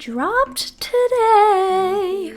dropped today.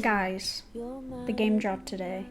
Guys, the game dropped today.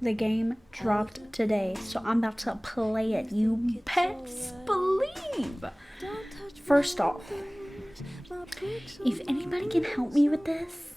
The game dropped today, so I'm about to play it. You best believe. First off, if anybody can help me with this,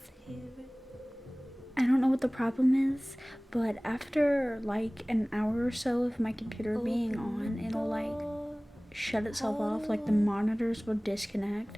I don't know what the problem is, but after like an hour or so of my computer being on, it'll like shut itself off, like the monitors will disconnect,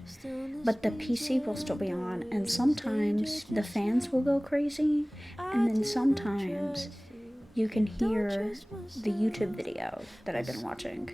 but the PC will still be on, and sometimes the fans will go crazy, and then sometimes you can hear the YouTube video that I've been watching,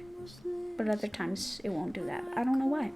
but other times it won't do that. I don't know why.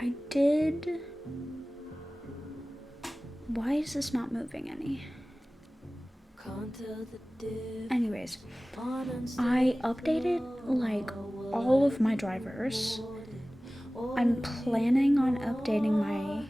I did... Why is this not moving any? Anyways, I updated like all of my drivers. I'm planning on updating my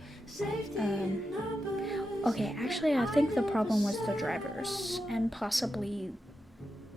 okay, actually I think the problem was the drivers and possibly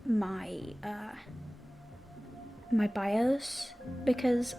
my my BIOS, because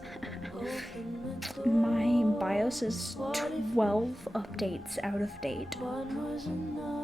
my BIOS is 12 updates out of date.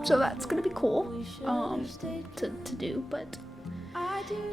So that's gonna be cool to do, but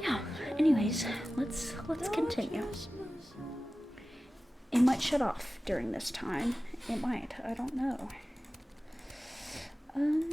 yeah. Anyways, let's continue. It might shut off during this time. It might. I don't know. I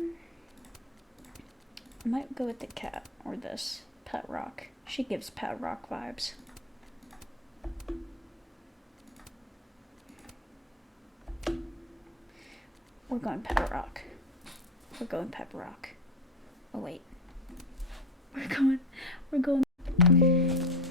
might go with the cat or this Pet Rock. She gives Pet Rock vibes. We're going Pet Rock. We're going Pet Rock. Oh wait. We're going.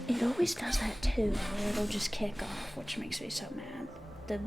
It always does that too, where it'll just kick off, which makes me so mad. The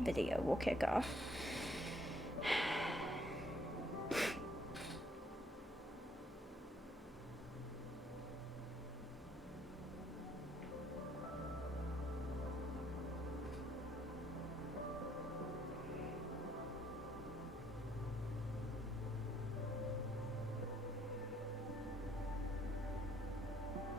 video will kick off.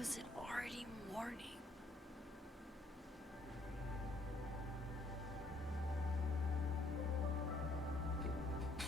Is it already morning?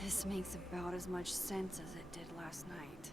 This makes about as much sense as it did last night.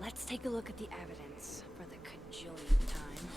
Let's take a look at the evidence for the cajillionth time.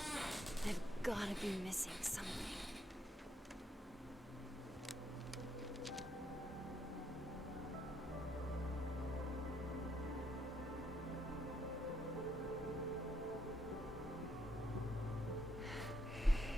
I've gotta be missing something.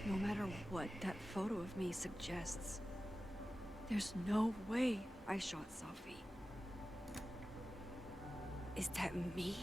No matter what that photo of me suggests, there's no way I shot Sophie. Is that me?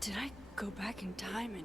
Did I go back in time and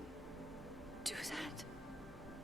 do that?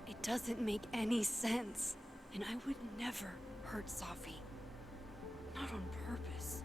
It doesn't make any sense, and I would never hurt Sophie. Not on purpose.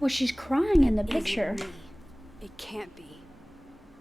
Well, she's crying in the picture. Is it me? It can't be.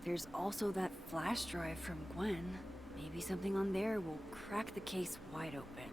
There's also that flash drive from Gwen. Maybe something on there will crack the case wide open.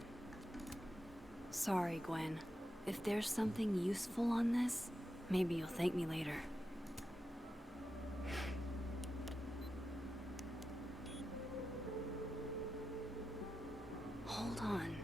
Sorry, Gwen. If there's something useful on this, maybe you'll thank me later. Hold on.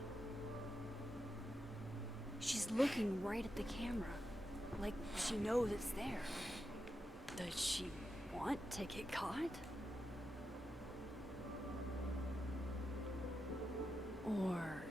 She's looking right at the camera, like she knows it's there. Does she want to get caught? Or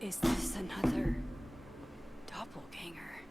is this another doppelganger?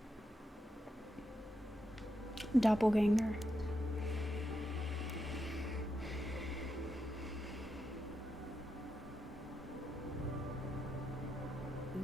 Doppelganger.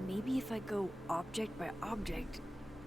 Maybe if I go object by object,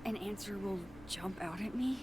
an answer will jump out at me?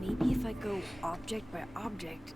Maybe if I go object by object,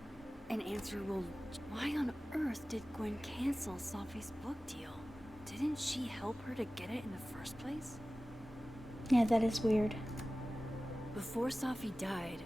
an answer will... Why on earth did Gwen cancel Sophie's book deal? Didn't she help her to get it in the first place? Yeah, that is weird. Before Safi died,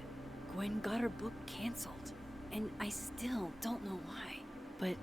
Gwen got her book canceled. And I still don't know why. But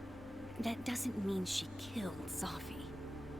that doesn't mean she killed Safi.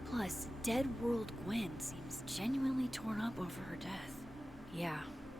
Plus, Dead World Gwen seems genuinely torn up over her death. Yeah,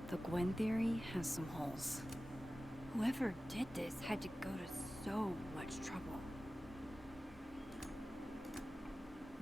the Gwen theory has some holes. Whoever did this had to go to so much trouble.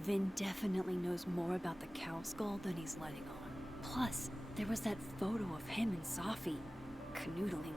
Vin definitely knows more about the cow skull than he's letting on. Plus, there was that photo of him and Safi canoodling.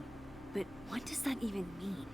But what does that even mean?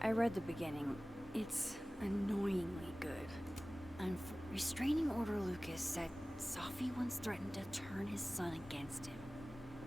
I read the beginning. It's annoyingly good. And Restraining Order Lucas said Safi once threatened to turn his son against him.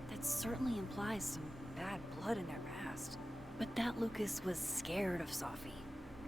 That certainly implies some bad blood in their past. But that Lucas was scared of Safi,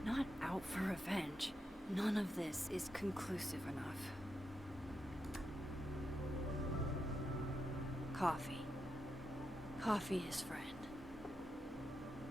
not out for revenge. None of this is conclusive enough. Coffee. Coffee is friend.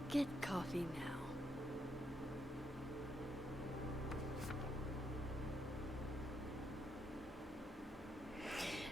Get coffee now.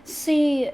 See,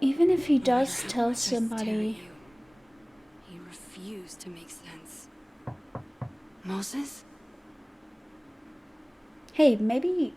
even if he No does matter how tell much I stare at somebody, you, he refused to make sense. Moses? hey, maybe,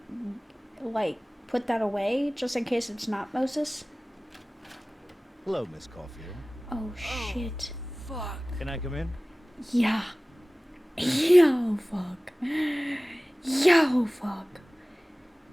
like, put that away just in case it's not Moses. Hello, Miss Caulfield. Oh, shit. Fuck. Can I come in? Yeah. Yo, fuck. Yo, fuck.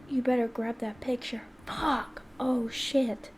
You better grab that picture. Fuck. Oh, shit.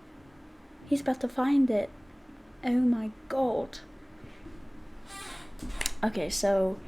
He's about to find it. Oh my god. Okay, so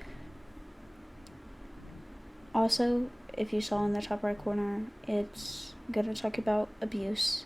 also, if you saw in the top right corner, it's gonna talk about abuse.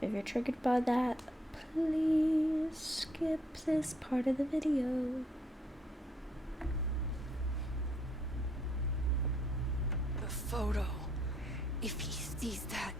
If you're triggered by that, please skip this part of the video. The photo. If he sees that.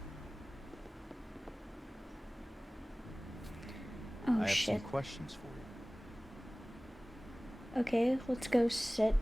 Oh I have shit. some questions for you. Okay, let's go sit.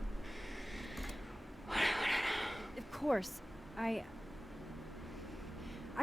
Of course. I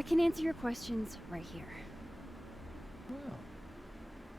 can answer your questions right here. Well,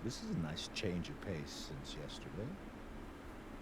this is a nice change of pace since yesterday.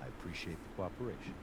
I appreciate the cooperation.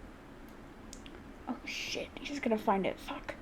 Oh shit, he's gonna find it. Fuck.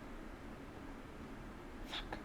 Fuck.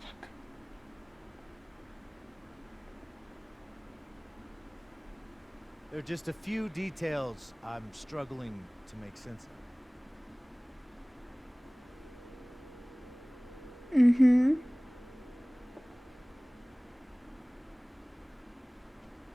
Fuck. There are just a few details I'm struggling to make sense of. Mm-hmm.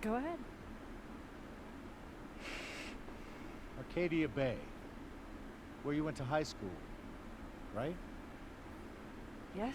Go ahead. Arcadia Bay, where you went to high school, right? Yes?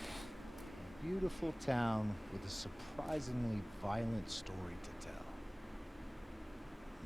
A beautiful town with a surprisingly violent story to tell.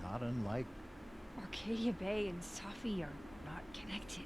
Not unlike Arcadia Bay and Safi are not connected.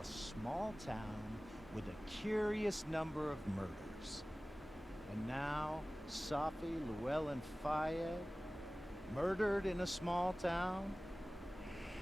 a small town with a curious number of murders. And now, Safi, Llewellyn Fayed, murdered in a small town?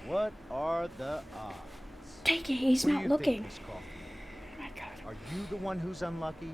What are the odds? Take it, he's What do not you looking. think, Miss Caulfield? Oh my god. Are you the one who's unlucky?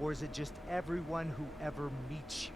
Or is it just everyone who ever meets you?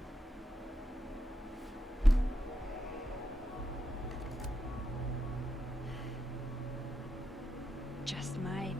Just my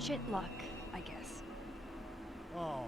shit luck, I guess. Oh,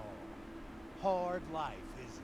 hard life, isn't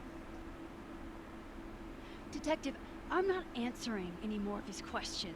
it? Detective, I'm not answering any more of his questions.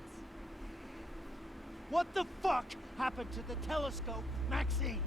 What the fuck happened to the telescope, Maxine?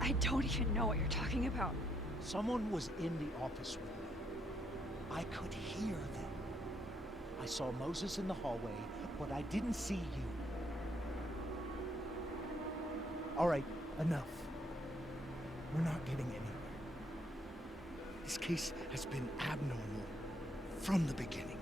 I don't even know what you're talking about. Someone was in the office with me. I could hear them. I saw Moses in the hallway, but I didn't see you. All right, enough. We're not getting anywhere. This case has been abnormal from the beginning.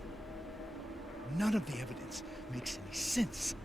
None of the evidence makes any sense.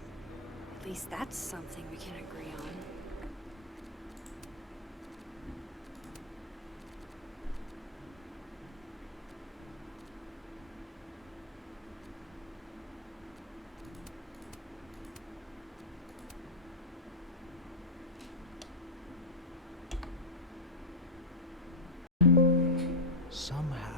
At least that's something we can agree on.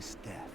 this death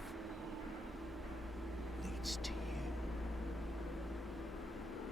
leads to you.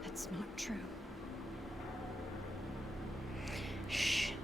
That's not true. Shit.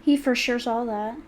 He for sure saw that.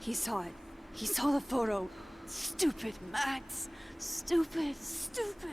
He saw it. He saw the photo. Stupid, Max. Stupid, stupid.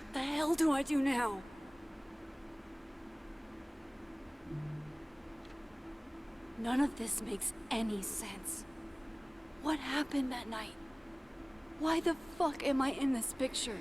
What the hell do I do now? None of this makes any sense. What happened that night? Why the fuck am I in this picture?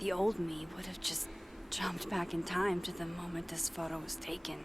The old me would have just jumped back in time to the moment this photo was taken.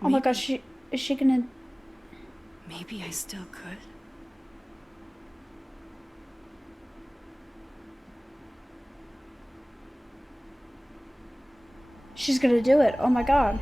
Oh my gosh, is she gonna... Maybe I still could. She's gonna do it. Oh my god.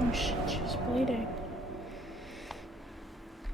Oh shit, she's bleeding.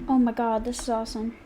Oh my god, this is awesome.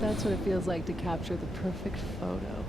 That's what it feels like to capture the perfect photo.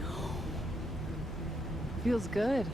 No. Feels good.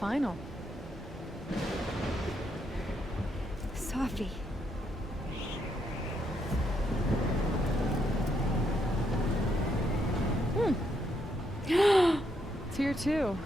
Final. Sophie. It's here too.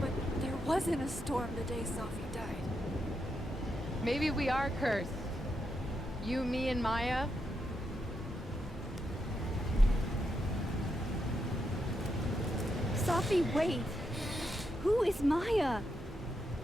But there wasn't a storm the day Sophie died. Maybe we are cursed. You, me, and Maya. Sophie, wait. Who is Maya?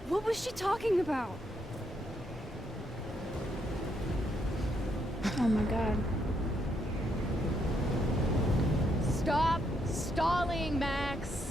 What was she talking about? Oh my god. Stop stalling, Max.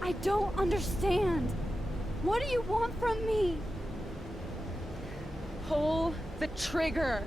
I don't understand. What do you want from me? Pull the trigger.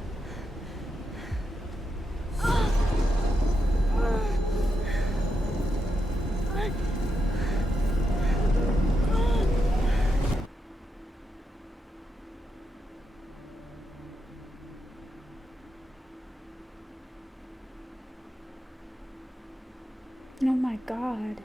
Oh my god.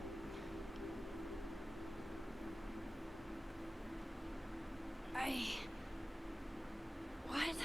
What?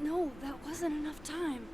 No, that wasn't enough time.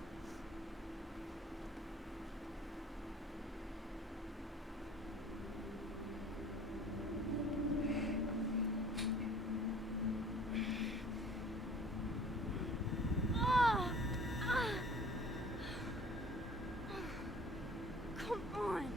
Come on.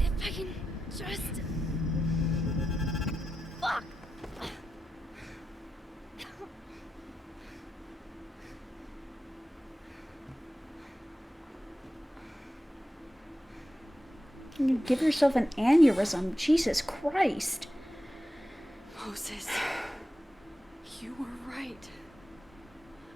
If I can just... Fuck! You give yourself an aneurysm. Jesus Christ. Moses, you were right.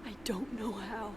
I don't know how,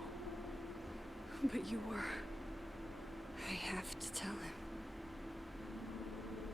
but you were. I have to tell him.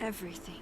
Everything.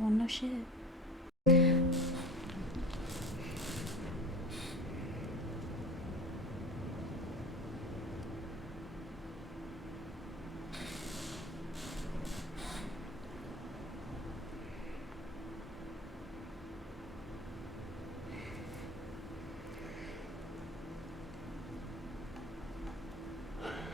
Oh no shit.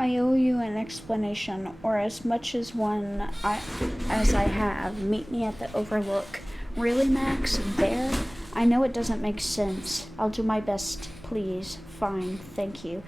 I owe you an explanation, or as much as one as I have. Meet me at the Overlook. Really, Max? There? I know it doesn't make sense. I'll do my best, please. Fine, thank you.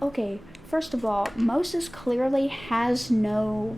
Okay, first of all, Moses clearly has no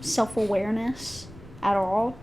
self-awareness at all.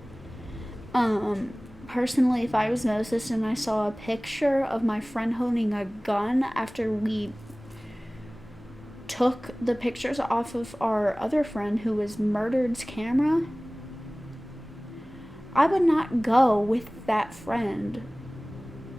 Personally, if I was Moses and I saw a picture of my friend holding a gun after we took the pictures off of our other friend who was murdered's camera, I would not go with that friend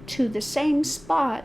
to the same spot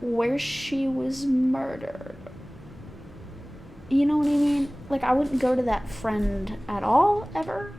where she was murdered. You know what I mean? Like, I wouldn't go to that friend at all, ever.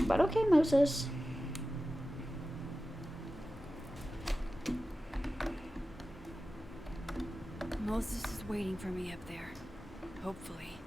But okay, Moses. Moses is waiting for me up there. Hopefully.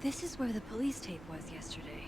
This is where the police tape was yesterday.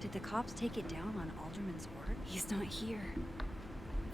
Did the cops take it down on Alderman's order? He's not here.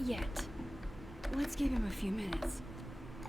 Yet. Let's give him a few minutes.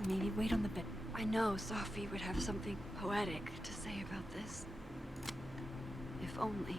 Maybe wait on the bed. I know Sophie would have something poetic to say about this. If only.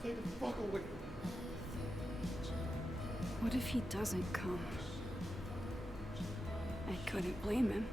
Stay the fuck away. What if he doesn't come? I couldn't blame him.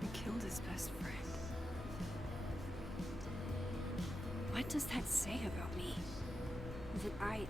He killed his best friend. What does that say about me? That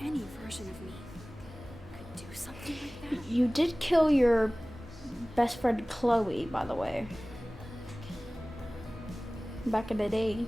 any version of me, could do something like that? You did kill your best friend Chloe, by the way. Back in the day.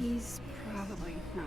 He's probably not.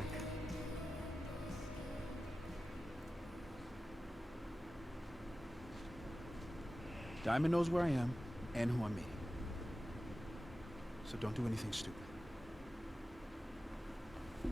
Diamond knows where I am and who I'm meeting. So don't do anything stupid.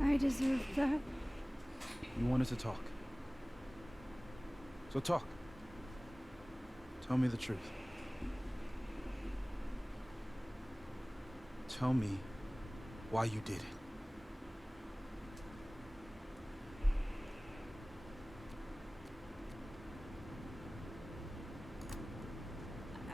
I deserve that. You wanted to talk. So talk. Tell me the truth. Tell me why you did it.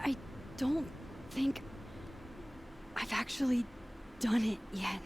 I don't think I've actually done it yet.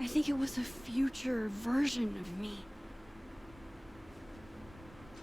I think it was a future version of me.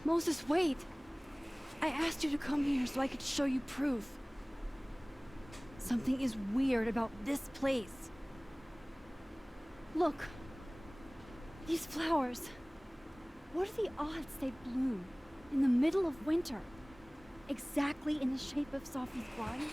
Moses, wait! I asked you to come here so I could show you proof. Something is weird about this place. Look. These flowers. What are the odds they bloom in the middle of winter? Exactly in the shape of Sophie's body?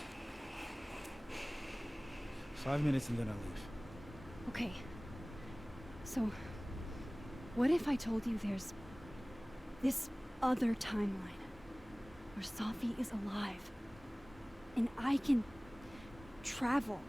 5 minutes and then I'll leave. Okay. So, what if I told you there's this other timeline where Sophie is alive and I can travel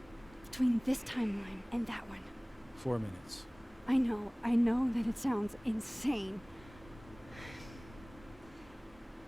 between this timeline and that one? 4 minutes. I know that it sounds insane.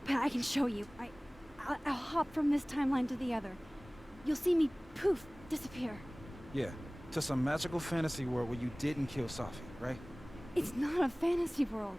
But I can show you. I'll hop from this timeline to the other. You'll see me, poof, disappear. Yeah, to some magical fantasy world where you didn't kill Sophie, right? It's not a fantasy world.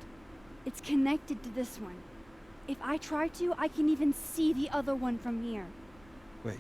It's connected to this one. If I try to, I can even see the other one from here. Wait,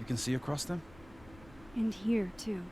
you can see across them? And here, too.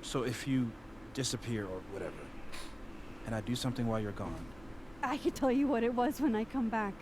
So if you disappear or whatever, and I do something while you're gone, I could tell you what it was when I come back.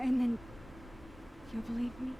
And then you'll believe me?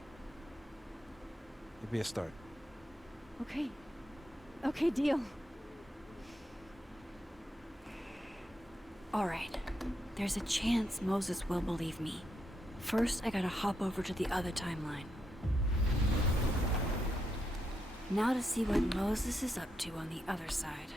it'd be a start. Okay. Okay, deal. Alright. There's a chance Moses will believe me. First, I gotta hop over to the other timeline. Now to see what Moses is up to on the other side.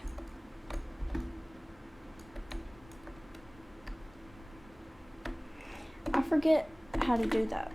forget how to do that.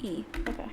E. Okay.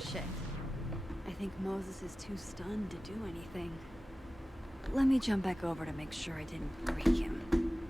Shit. I think Moses is too stunned to do anything. Let me jump back over to make sure I didn't break him.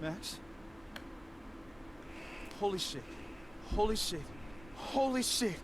Max? Holy shit. Holy shit. Holy shit.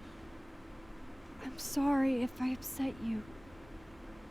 I'm sorry if I upset you.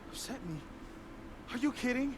Upset me? Are you kidding?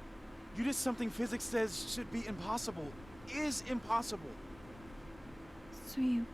You did something physics says should be impossible. Is impossible. So you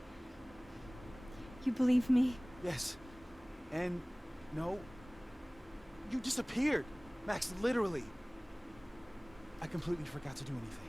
believe me? Yes. And no. You disappeared. Max, literally. I completely forgot to do anything.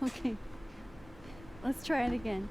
Okay. Let's try it again.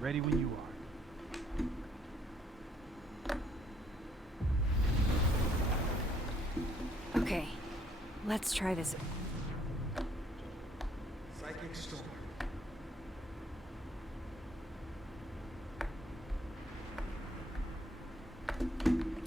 Ready when you are. Okay. Let's try this. Psychic storm.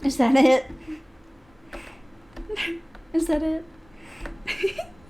Is that it? Is that it?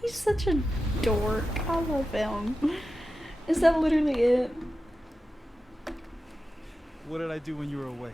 He's such a dork. I love him. Is that literally it? What did I do when you were away?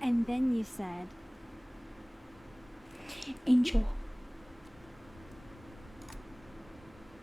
And then you said, Angel.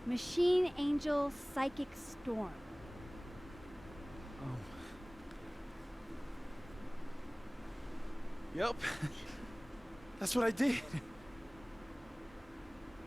Machine Angel Psychic Storm. Oh. Yep. That's what I did.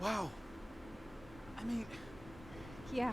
Wow. I mean... Yeah.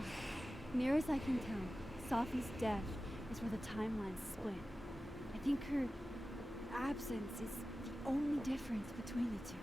Near as I can tell, Sophie's death is where the timelines split. I think her absence is the only difference between the two.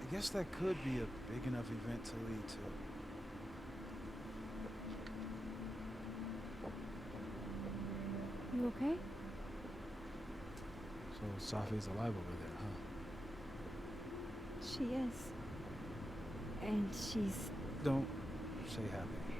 I guess that could be a big enough event to lead to... You okay? So Sophie's alive over there, huh? She is. And she's... Don't say happy.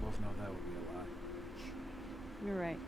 Both know that would be a lie. You're right.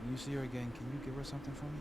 When you see her again, can you give her something for me?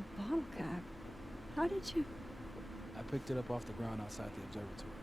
A bottle cap? How did you... I picked it up off the ground outside the observatory.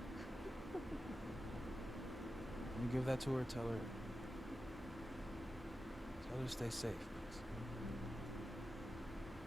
When you give that to her, tell her to stay safe, please.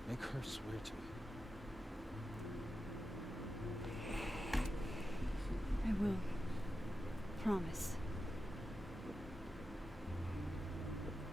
Make her swear to it. I will. Promise.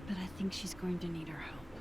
But I think she's going to need our help.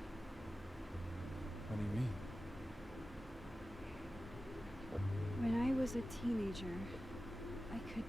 What do you mean? When I was a teenager, I could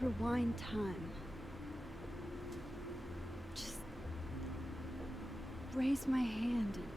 rewind time. Just raise my hand and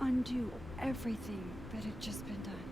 undo everything that had just been done.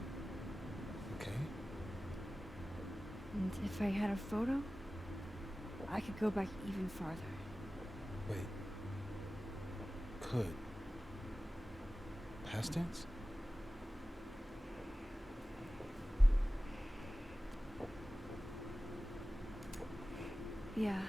Okay. And if I had a photo, I could go back even farther. Wait. Could. Past tense? Yeah.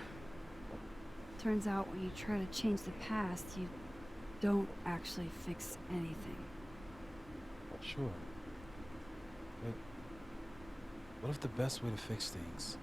Turns out when you try to change the past, you don't actually fix anything. Sure. But what if the best way to fix things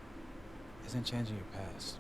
isn't changing your past,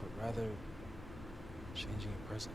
but rather changing your present?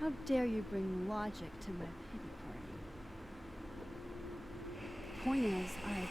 How dare you bring logic to my pity party? Point is, I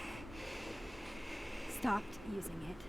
stopped using it,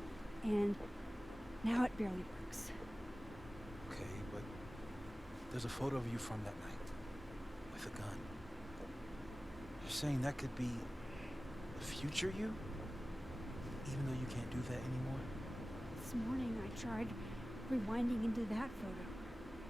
and now it barely works. Okay, but there's a photo of you from that night with a gun. You're saying that could be the future you? Even though you can't do that anymore? It's morning I tried rewinding into that photo.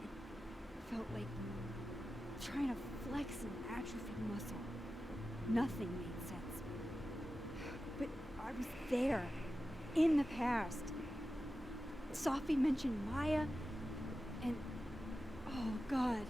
It felt like trying to flex an atrophied muscle. Nothing made sense. But I was there, in the past. Sophie mentioned Maya, and oh God,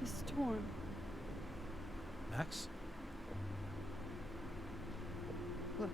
the storm. Max? Look,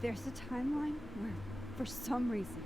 there's a timeline where, for some reason,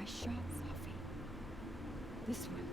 I shot Sophie. This one.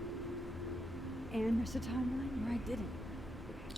And there's a timeline where I didn't.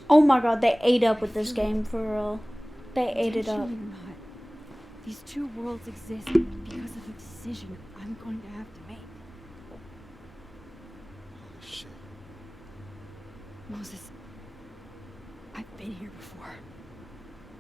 Oh my god, they ate up with this game for real. They ate it up. Intentionally or not, these two worlds exist because of a decision I'm going to have to make. Holy shit. Moses, I've been here before.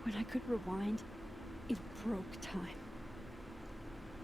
When I could rewind, it broke time.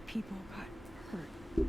People got hurt.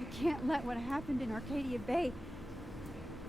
I can't let what happened in Arcadia Bay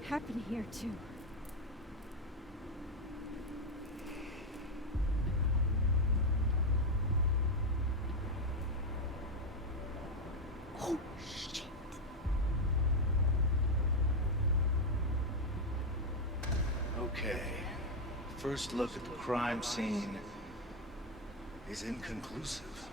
happen here too. Oh shit. Okay. First look at the crime scene is inconclusive.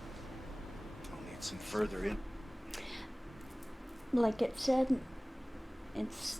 I'll need some further in. Like it said,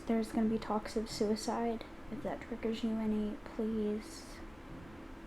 there's gonna be talks of suicide. If that triggers you any, please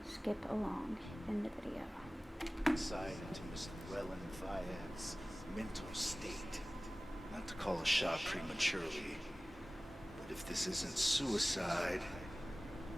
skip along. End of video. Insight into Miss Llewellyn Fayette's mental state. Not to call a shot prematurely, but if this isn't suicide,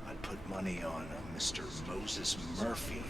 I'd put money on Mr. Moses Murphy,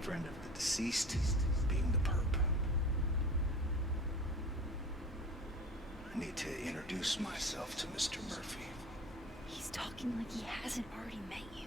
friend of the deceased, being the perp. I need to introduce myself to Mr. Murphy. He's talking like he hasn't already met you.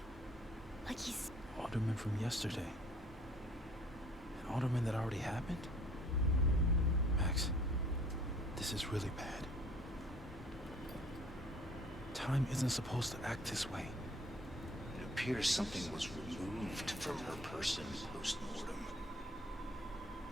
Like he's... Alderman from yesterday. An Alderman that already happened? Max, this is really bad. Time isn't supposed to act this way. It appears something was removed from her person post-mortem.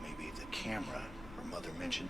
Maybe the camera her mother mentioned.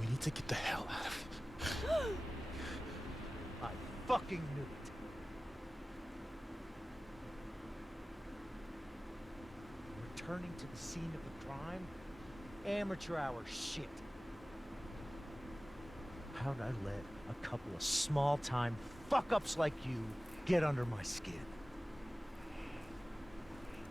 We need to get the hell out of here. I fucking knew it. Returning to the scene of the crime? Amateur hour shit. How'd I let a couple of small-time fuck-ups like you get under my skin?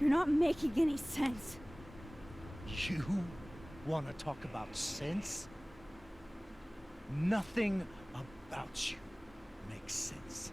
You're not making any sense. You want to talk about sense? Nothing about you makes sense.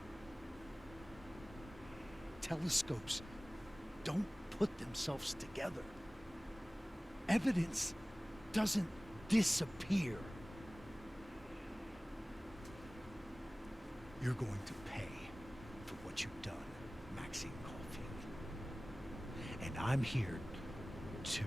Telescopes don't put themselves together. Evidence doesn't disappear. You're going to pay for what you've done, Maxine Caulfield. And I'm here to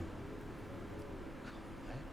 collect.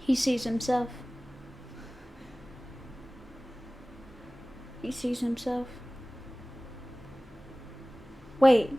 He sees himself. He sees himself. Wait.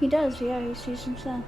He does, yeah, he sees himself.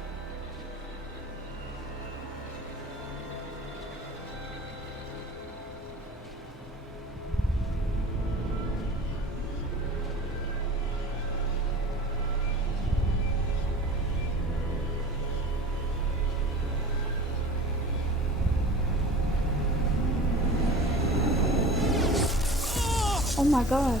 Oh my god.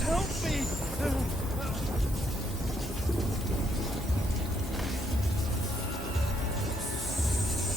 Help me!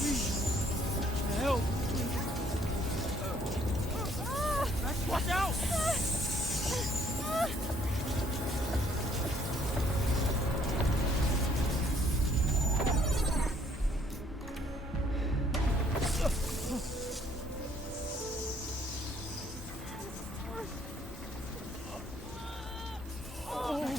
Please, help! Max, watch out!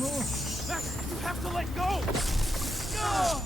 Max, you have to let go! No!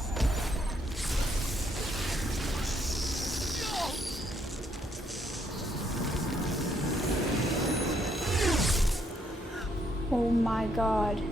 Oh my god.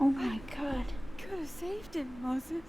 Oh my god. Could have saved him, Moses.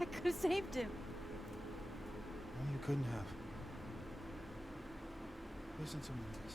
I could have saved him. No, you couldn't have. Listen to me, Liz.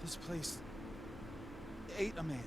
This place ate a man.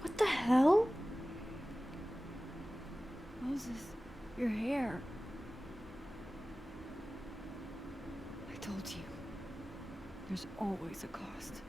What the hell? Moses, your hair. I told you. There's always a cost.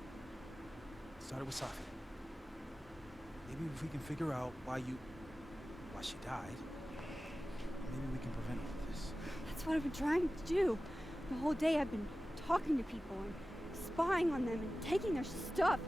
Started with Safi. Maybe if we can figure out why she died, maybe we can prevent all of this. That's what I've been trying to do. The whole day I've been talking to people and spying on them and taking their stuff.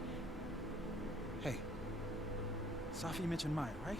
Hey, Safi mentioned Maya, right?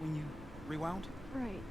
When you rewound? Right.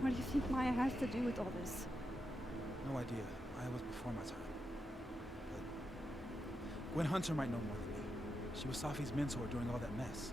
What do you think Maya has to do with all this? No idea. Maya was before my time. But Gwen Hunter might know more than me. She was Safi's mentor during all that mess.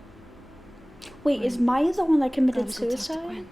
Wait, is Maya the one that committed Gotta go talk to suicide? Gwen.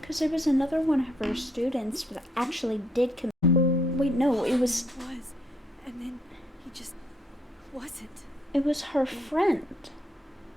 Because there was another one of her students that actually did commit. Wait, no, it was. And then he just wasn't. It was her friend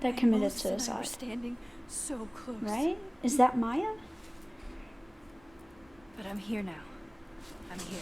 that committed Moses and I were suicide. standing so close. Right? Is that Maya? But I'm here now. I'm here.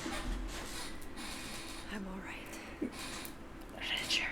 I'm all right. Sure.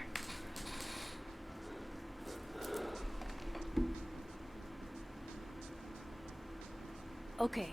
Okay,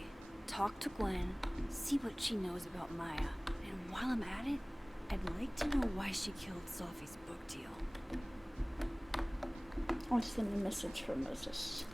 talk to Gwen, see what she knows about Maya, and while I'm at it, I'd like to know why she killed Sophie's book deal. I'll send a message for Moses.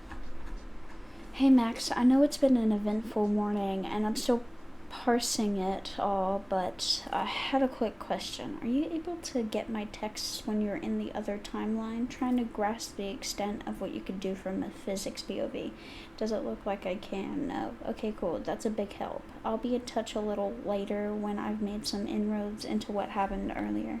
Hey Max, I know it's been an eventful morning and I'm still parsing it all, but I had a quick question. Are you able to get my texts when you're in the other timeline? Trying to grasp the extent of what you could do from a physics POV. Does it look like I can? No. Okay, cool. That's a big help. I'll be in touch a little later when I've made some inroads into what happened earlier.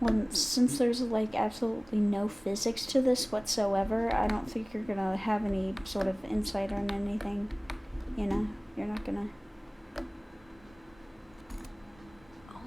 Well, since there's like absolutely no physics to this whatsoever, I don't think you're gonna have any sort of insight on anything. You know, you're not gonna.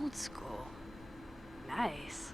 Old school. Nice.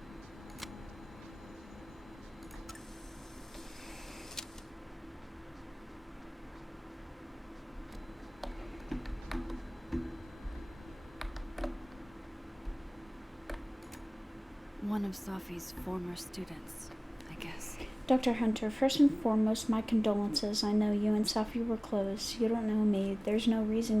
One of Sophie's former students, I guess. Dr. Hunter, first and foremost, my condolences. I know you and Safi were close. You don't know me. There's no reason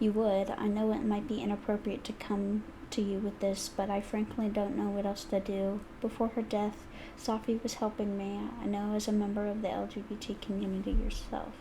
you would. I know it might be inappropriate to come to you with this, but I frankly don't know what else to do. Before her death, Safi was helping me. I know as a member of the LGBT community yourself.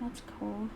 That's cool.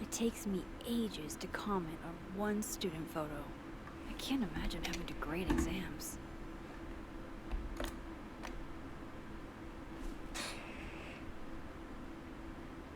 It takes me ages to comment on one student photo. I can't imagine having to grade exams.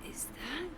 Is that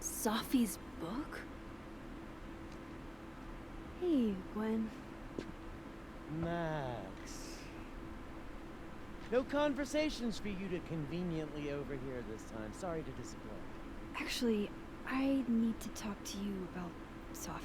Sophie's book? Hey, Gwen. Max. No conversations for you to conveniently overhear this time. Sorry to disappoint. Actually, I need to talk to you about Sophie.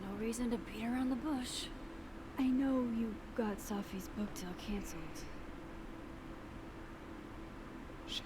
No reason to beat around the bush. I know you got Sophie's book deal canceled. Shit.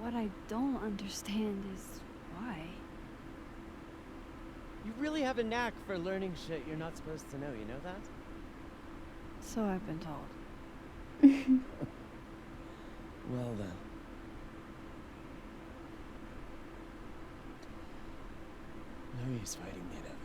What I don't understand is why. You really have a knack for learning shit you're not supposed to know, you know that? So I've been told. Well then. No use fighting the inevitable.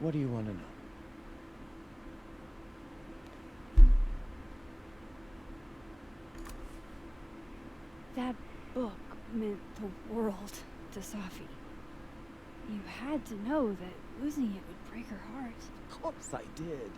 What do you want to know? That book meant the world to Safi. You had to know that losing it would break her heart. Of course I did.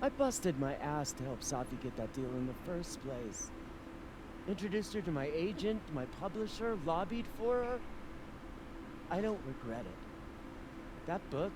I busted my ass to help Safi get that deal in the first place. Introduced her to my agent, my publisher, lobbied for her. I don't regret it. That book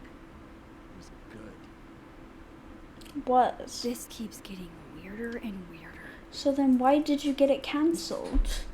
was good. Was. This keeps getting weirder and weirder. So then why did you get it cancelled?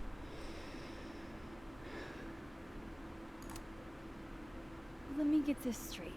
Let me get this straight.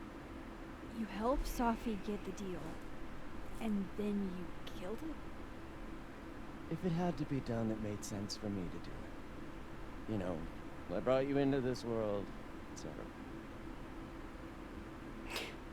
You helped Safi get the deal, and then you killed it? If it had to be done, it made sense for me to do it. You know, I brought you into this world, etc.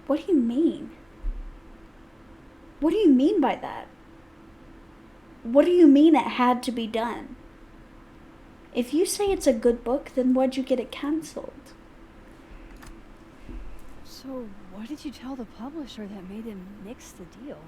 What do you mean? What do you mean by that? What do you mean it had to be done? If you say it's a good book, then why'd you get it cancelled? So, what did you tell the publisher that made them nix the deal?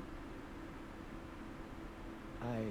I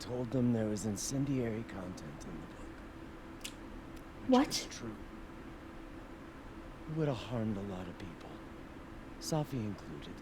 told them there was incendiary content in the book. Which What? was true. It would have harmed a lot of people. Safi included.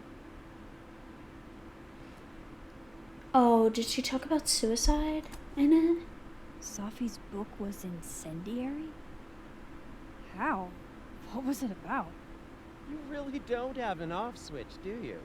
Oh, did she talk about suicide in it? Safi's book was incendiary? How? What was it about? You really don't have an off switch, do you?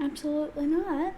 Absolutely not.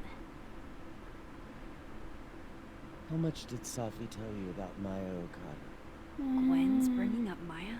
How much did Safi tell you about Maya Okada? Gwen's bringing up Maya?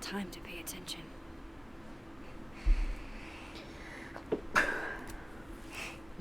Time to pay attention.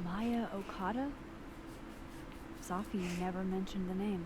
Maya Okada? Safi never mentioned the name.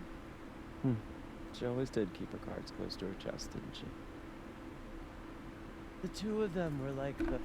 She always did keep her cards close to her chest, didn't she? The two of them were like the...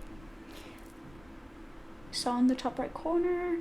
So in the top right corner,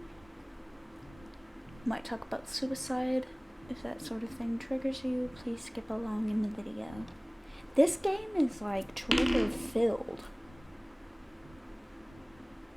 might talk about suicide. If that sort of thing triggers you, please skip along in the video. This game is like trigger filled.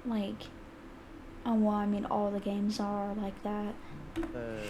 Like, oh well, I mean all the games are like that. The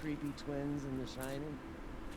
creepy twins in The Shining.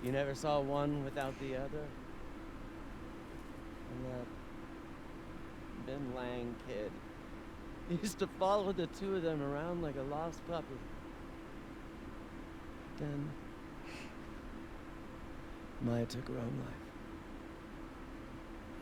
You never saw one without the other? And that Ben Lang kid. He used to follow the two of them around like a lost puppy. Then Maya took her own life.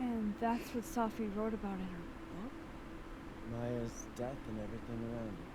And that's what Safi wrote about in her book? Maya's death and everything around her.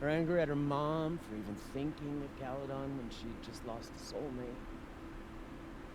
Her anger at her mom for even thinking of Caledon when she just lost a soulmate.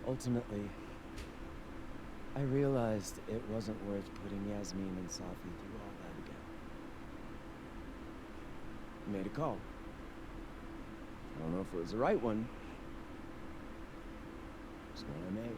Ultimately, I realized it wasn't worth putting Yasmin and Safi through all that again. I made a call. I don't know if it was the right one. It's one I made.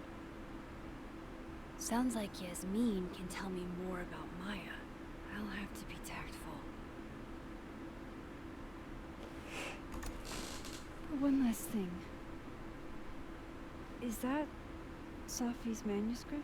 Sounds like Yasmin can tell me more about Maya. I'll have to be tactful. One last thing. Is that Safi's manuscript?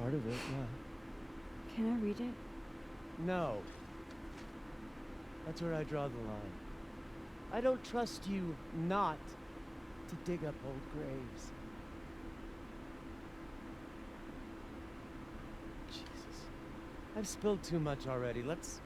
Part of it, yeah. Can I read it? No. That's where I draw the line. I don't trust you not to dig up old graves. Jesus. I've spilled too much already. Let's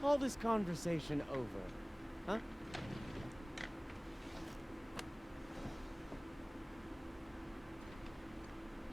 call this conversation over. Huh?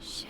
Shit.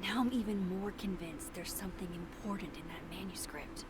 Now I'm even more convinced there's something important in that manuscript.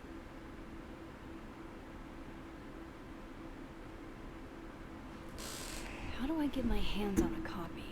How do I get my hands on a copy?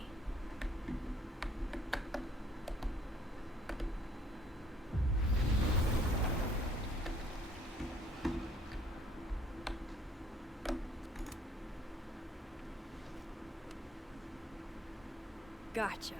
Gotcha.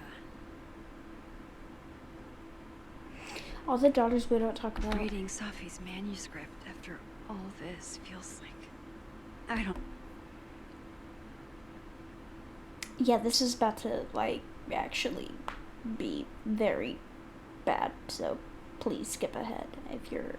All the daughters we don't talk about. Reading Safi's manuscript after all this feels like... I don't... Yeah, this is about to, like, actually be very bad, so please skip ahead if you're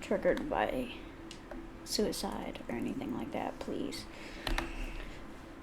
triggered by suicide or anything like that, please.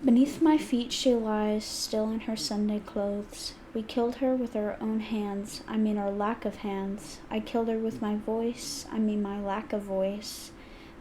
Beneath my feet she lies, still in her Sunday clothes. We killed her with our own hands, I mean our lack of hands. I killed her with my voice, I mean my lack of voice.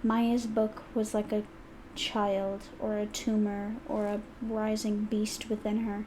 Maya's book was like a child, or a tumor, or a rising beast within her.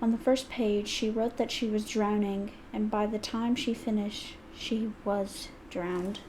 On the first page, she wrote that she was drowning, and by the time she finished, she was drowned.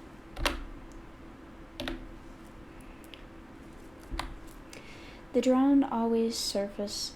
The drowned always surface.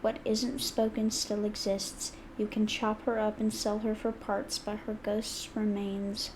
What isn't spoken still exists. You can chop her up and sell her for parts, but her ghost remains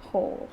whole,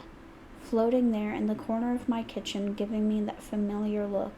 floating there in the corner of my kitchen, giving me that familiar look.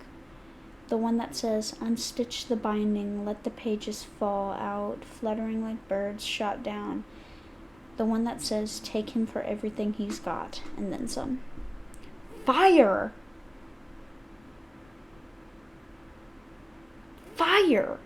The one that says, unstitch the binding, let the pages fall out, fluttering like birds shot down. The one that says, take him for everything he's got, and then some. Fire! Fire!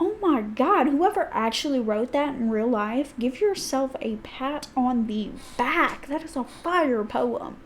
Oh my god, whoever actually wrote that in real life, give yourself a pat on the back. That is a fire poem.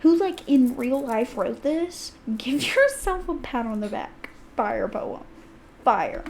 Who, like, in real life wrote this? Give yourself a pat on the back. Fire poem. Fire.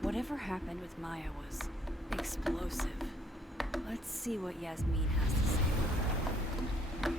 Whatever happened with Maya was explosive. Let's see what Yasmin has to say about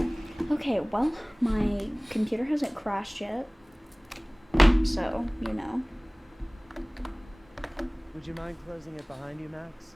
it. Okay, well, my computer hasn't crashed yet. So, you know. Would you mind closing it behind you, Max?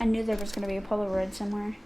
I knew there was going to be a Polaroid somewhere.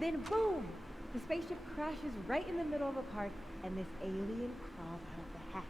Then boom! The spaceship crashes right in the middle of a park, and this alien crawls out of the hatch.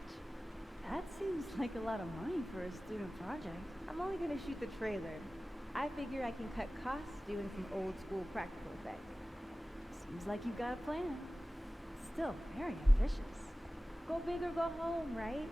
That seems like a lot of money for a student project. I'm only gonna shoot the trailer. I figure I can cut costs doing some old school practical effects. Seems like you've got a plan. Still very ambitious. Go big or go home, right?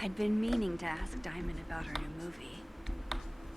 I'd been meaning to ask Diamond about her new movie.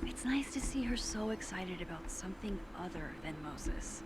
It's nice to see her so excited about something other than Moses.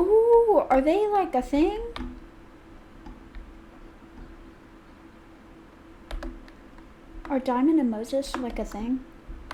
Ooh, are they like a thing? Are Diamond and Moses like a thing?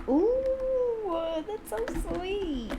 Ooh, that's so sweet.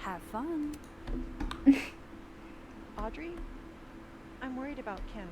Have fun. Audrey, I'm worried about Kim.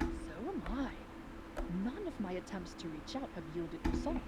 So am I. None of my attempts to reach out have yielded results.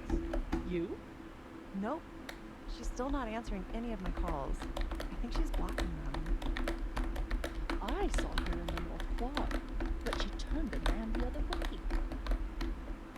You? Nope. She's still not answering any of my calls. I think she's blocking them. I saw her in the North Quad, but she turned and ran the other way.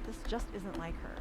This just isn't like her.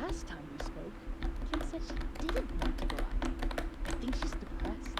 Last time we spoke, Kim said she didn't want to go out. I think she's depressed.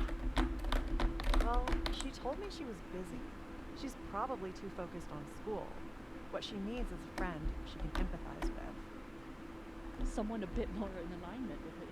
Well, she told me she was busy. She's probably too focused on school. What she needs is a friend she can empathize with. Someone a bit more in alignment with her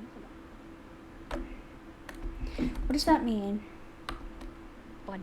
intellect. What does that mean? Funny.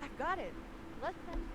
I've got it. Let's send her.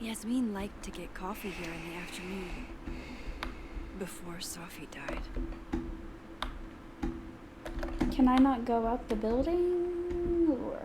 Yasmin liked to get coffee here in the afternoon. Before Safi died. Can I not go out the building? Or...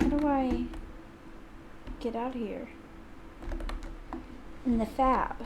how do I get out here? In the fab.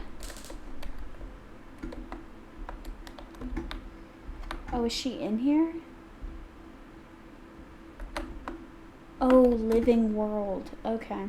Oh, is she in here? Oh, living world. Okay.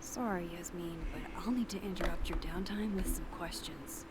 Sorry, Yasmin, but I'll need to interrupt your downtime with some questions.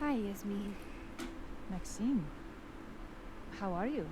Hi, Yasmin. Maxine, how are you?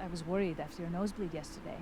I was worried after your nosebleed yesterday.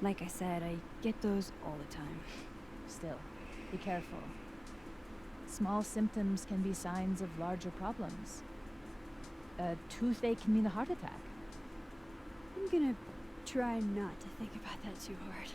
Like I said, I get those all the time. Still, be careful. Small symptoms can be signs of larger problems. A toothache can mean a heart attack. I'm gonna try not to think about that too hard.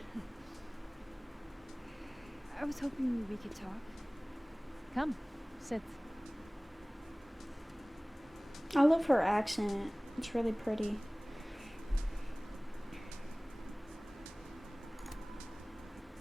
I was hoping we could talk. Come, sit. I love her accent. It's really pretty.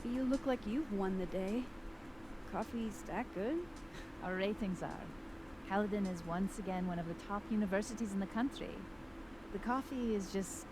You look like you've won the day. Coffee's that good? Our ratings are. Caledon is once again one of the top universities in the country. The coffee is just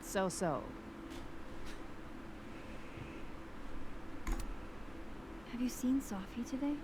so-so. Have you seen Sophie today?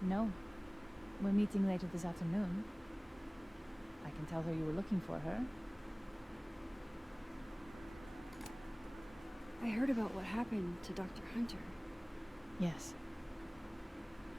No. We're meeting later this afternoon. I can tell her you were looking for her. I heard about what happened to Dr. Hunter. Yes.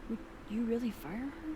Would you really fire her?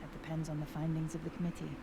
That depends on the findings of the committee.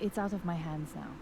It's out of my hands now.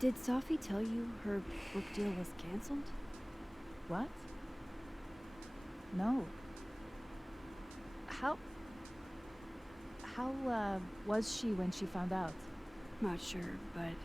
Did Sophie tell you her book deal was cancelled? What? No. How was she when she found out? Not sure, but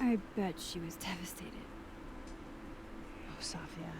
I bet she was devastated. Oh, Sophia.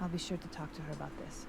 I'll be sure to talk to her about this.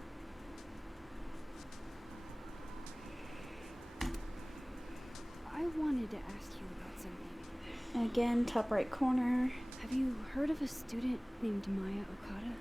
I wanted to ask you about something. Again, top right corner. Have you heard of a student named Maya Okada?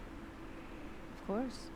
Of course.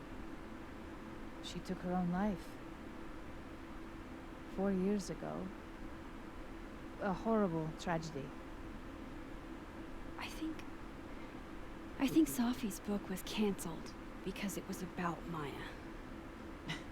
She took her own life. 4 years ago. A horrible tragedy. I think Sophie's book was cancelled because it was about Maya.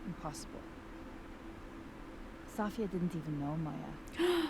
Impossible. Sophia didn't even know Maya.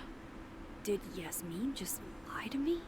Did Yasmin just lie to me?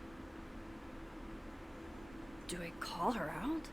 Do I call her out?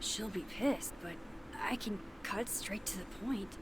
She'll be pissed, but I can cut straight to the point.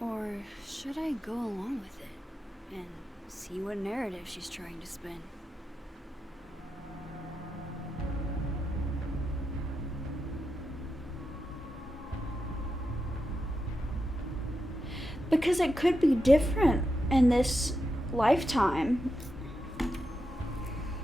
Or should I go along with it and see what narrative she's trying to spin? Because it could be different in this lifetime.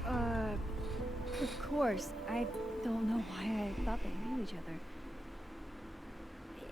Of course. I don't know why I thought they knew each other.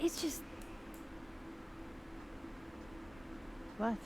It's just... What?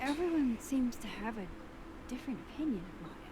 Everyone seems to have a different opinion of Maya.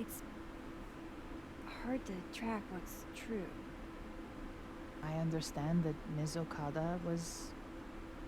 It's hard to track what's true. I understand that Ms. Okada was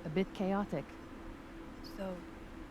a bit chaotic. So,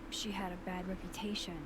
she had a bad reputation.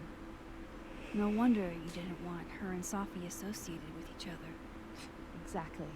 No wonder you didn't want her and Sophie associated with each other. Exactly.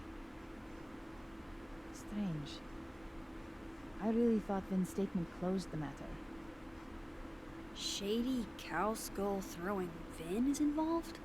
Strange. I really thought Vin's statement closed the matter. Shady cow skull throwing Vin is involved?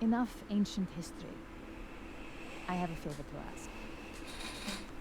Enough ancient history. I have a favor to ask.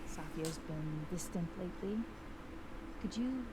Sophia's been distant lately. Could you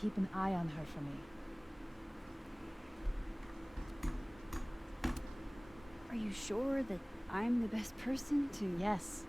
keep an eye on her for me? Are you sure that I'm the best person to... Yes.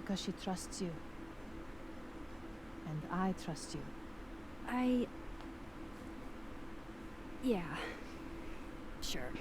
Because she trusts you. And I trust you. Yeah. Sure.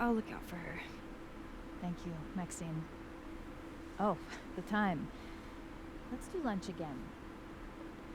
I'll look out for her. Thank you, Maxine. Oh, the time. Let's do lunch again.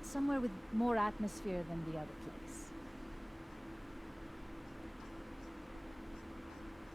Somewhere with more atmosphere than the other place.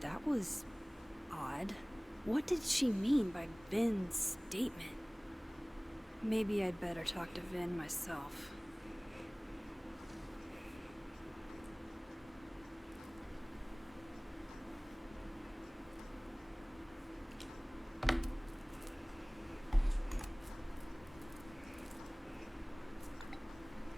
That was odd. What did she mean by Vin's statement? Maybe I'd better talk to Vin myself.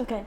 Okay.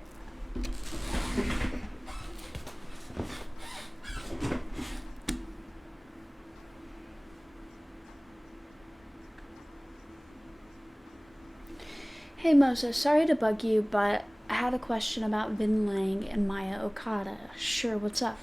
Hey Moses, sorry to bug you, but I had a question about Vin Lang and Maya Okada. Sure, what's up?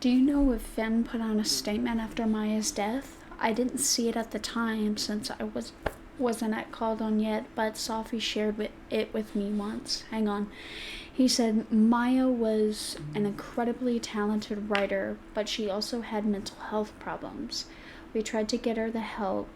Do you know if Vin put on a statement after Maya's death? I didn't see it at the time since I wasn't at Called On yet, but Sophie shared it with me once. Hang on. He said Maya was an incredibly talented writer, but she also had mental health problems. We tried to get her the help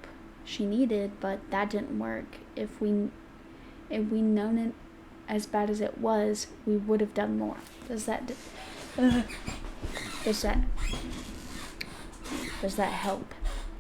she needed, but that didn't work. If we'd known it as bad as it was, we would have done more. Does that help?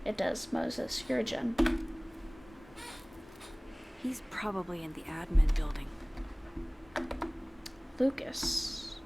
It does, Moses. You're a gem. He's probably in the admin building. Lucas.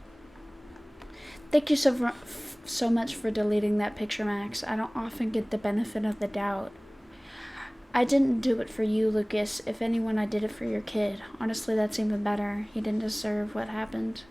Thank you so much for deleting that picture, Max. I don't often get the benefit of the doubt. I didn't do it for you, Lucas. If anyone, I did it for your kid. Honestly, that's even better. He didn't deserve what happened.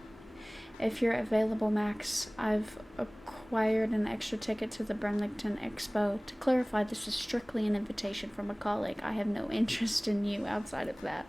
If you're available, Max, I've acquired an extra ticket to the Burlington Expo. To clarify, this is strictly an invitation from a colleague. I have no interest in you outside of that.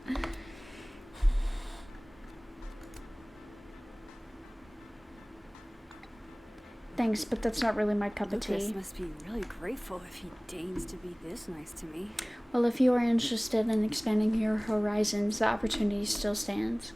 Thanks, but that's not really my cup of tea. Lucas must be really grateful if he deigns to be this nice to me. Well, if you are interested in expanding your horizons, the opportunity still stands.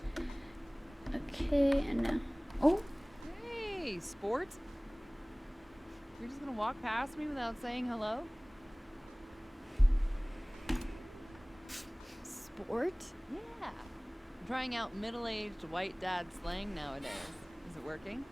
Okay, and now... Oh! Hey, sport? You're just gonna walk past me without saying hello? Sport? Yeah. I'm trying out middle-aged white dad slang nowadays. Is it working?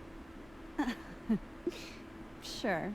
Sure.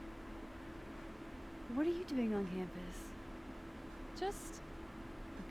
What are you doing on campus? Just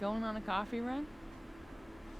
going on a coffee run?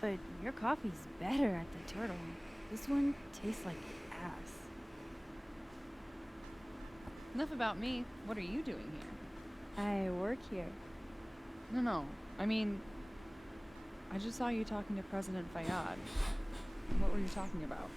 But your coffee's better at the Turtle. This one tastes like ass. Enough about me. What are you doing here? I work here. No. I mean, I just saw you talking to President Fayyad. What were you talking about?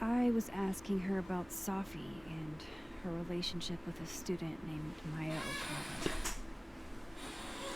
I was asking her about Safi and her relationship with a student named Maya Okada.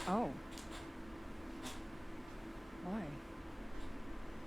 Oh. Why?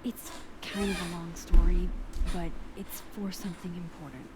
It's kind of a long story, but it's for something important.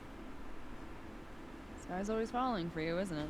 This guy's always falling for you, isn't it?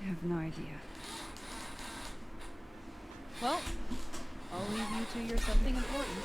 I have no idea. Well, I'll leave you to your something important.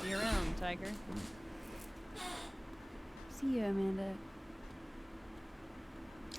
See you around, Tiger. See you, Amanda.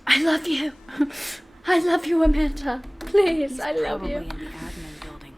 I love you! I love you, Amanda! Please, He's I love probably you. in the admin building.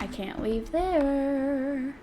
I can't leave there.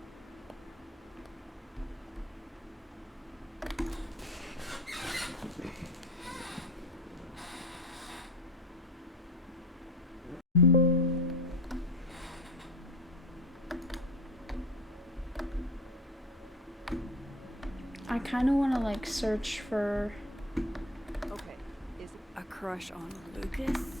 I kind of want to like search for... Okay, is A crush on Lucas?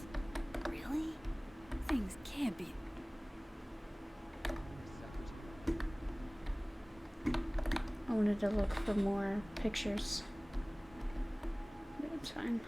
Really? Things can't be. I wanted to look for more pictures. But it's fine.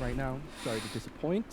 right now. Sorry to disappoint.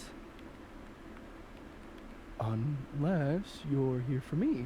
Unless you're here for me.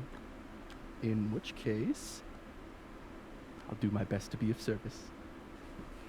In which case, I'll do my best to be of service.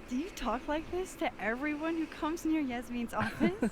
Do you talk like this to everyone who comes near Yasmin's office?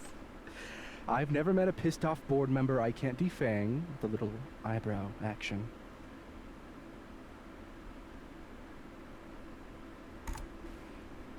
I've never met a pissed off board member I can't defang with a little eyebrow action.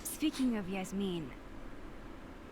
Speaking of Yasmin,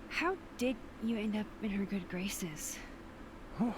how did you end up in her good graces? Oh,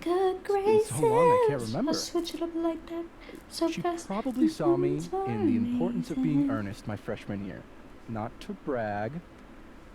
Good it's been graces. so long I can't remember. I'll switch it up like that. So She fast. probably saw me It's in the importance of being amazing. earnest my freshman year. Not to brag,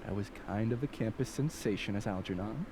I was kind of a campus sensation as Algernon.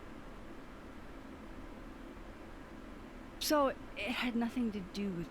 So it had nothing to do with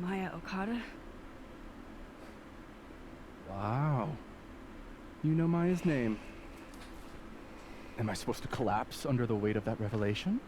Maya Okada? Wow. You know Maya's name. Am I supposed to collapse under the weight of that revelation?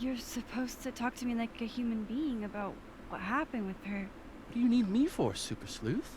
You're supposed to talk to me like a human being about what happened with her. What do you need me for, Super Sleuth?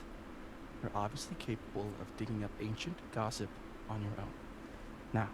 You're obviously capable of digging up ancient gossip on your own. Now,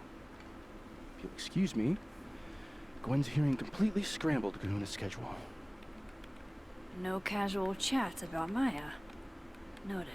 if you'll excuse me, Gwen's hearing completely scrambled Kahuna's schedule. No casual chats about Maya. Noted.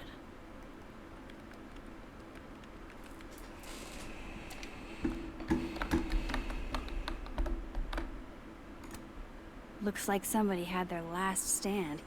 Looks like somebody had their last stand.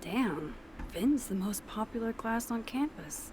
Damn, Vin's the most popular class on campus.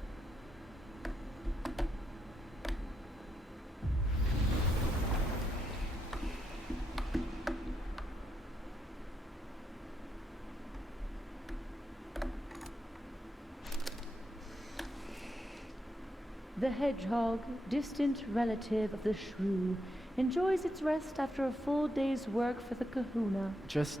The hedgehog, distant relative of the shrew, enjoys its rest after a full day's work for the kahuna. Just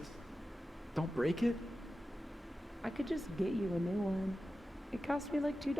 don't break it? I could just get you a new one. It cost me like $2.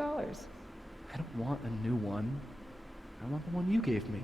I don't want a new one. I want the one you gave me.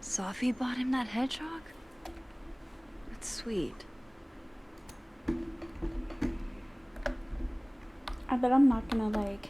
Sophie bought him that hedgehog? That's sweet. I bet I'm not gonna like.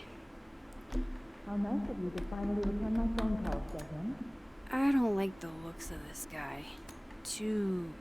How nice of you to finally return my phone calls, Devin. I don't like the looks of this guy. Too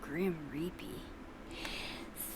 grim reapy.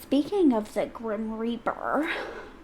Speaking of the Grim Reaper,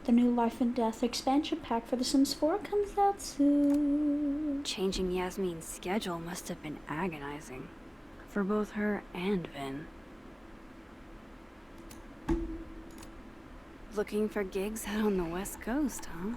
the new Life and Death expansion pack for The Sims 4 comes out soon. Changing Yasmin's schedule must have been agonizing. For both her and Vin. Looking for gigs out on the West Coast, huh?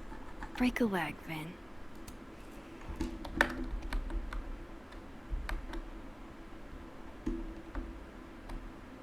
Break a leg, Vin.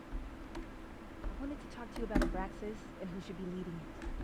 I wanted to talk to you about Abraxas and who should be leading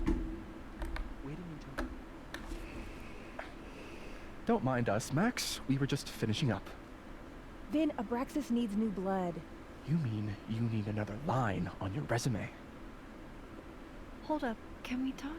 it. Waiting until... Don't mind us, Max. We were just finishing up. Vin, Abraxas needs new blood. You mean you need another line on your resume? Hold up, can we talk?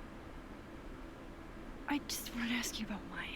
I just want to ask you about Maya.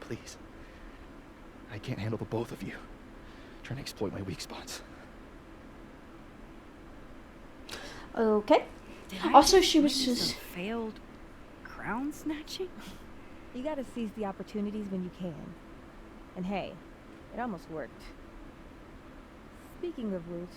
Please. I can't handle the both of you. Trying to exploit my weak spots. Okay. Did I Also, just she was witness just. a failed crown snatching? You gotta seize the opportunities when you can. And hey, it almost worked. Speaking of which,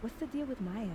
what's the deal with Maya?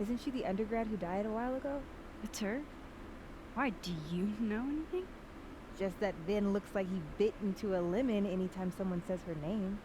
Isn't she the undergrad who died a while ago? It's her? Why, do you know anything? Just that Vin looks like he bit into a lemon anytime someone says her name.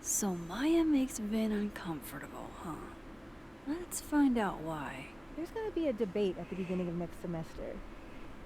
So Maya makes Vin uncomfortable, huh? Let's find out why. There's gonna be a debate at the beginning of next semester.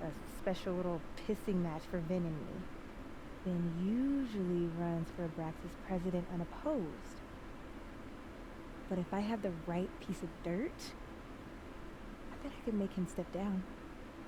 A special little pissing match for Vin and me. Vin usually runs for Abraxas president unopposed. But if I have the right piece of dirt, I bet I could make him step down.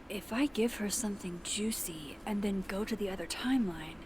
If I give her something juicy and then go to the other timeline,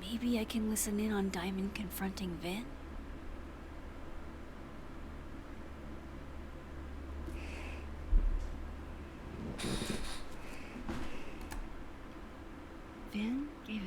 maybe I can listen in on Diamond confronting Vin?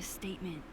a statement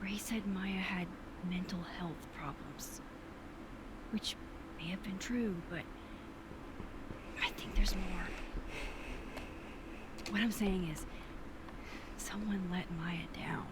where he said Maya had mental health problems. Which may have been true, but I think there's more. What I'm saying is, someone let Maya down.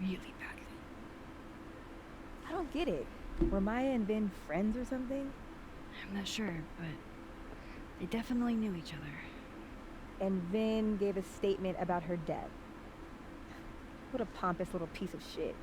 Really badly. I don't get it. Were Maya and Vin friends or something? I'm not sure, but they definitely knew each other. And Vin gave a statement about her death. What a pompous little piece of shit.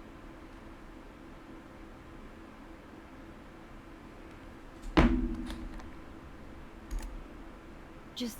Just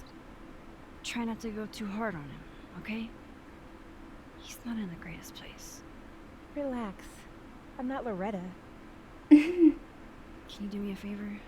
try not to go too hard on him, okay? He's not in the greatest place. Relax. I'm not Loretta. Can you do me a favor?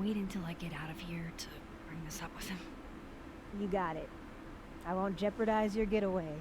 Wait until I get out of here to bring this up with him. You got it. I won't jeopardize your getaway.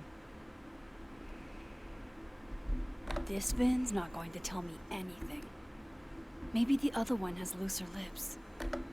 This Vin's not going to tell me anything. Maybe the other one has looser lips.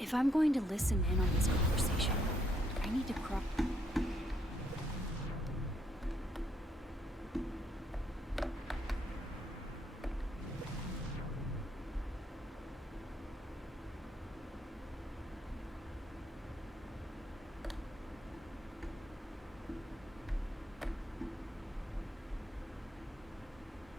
If I'm going to listen in on this conversation, I need to crop.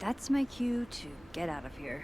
That's my cue to get out of here.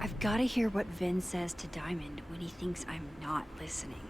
I've got to hear what Vin says to Diamond when he thinks I'm not listening.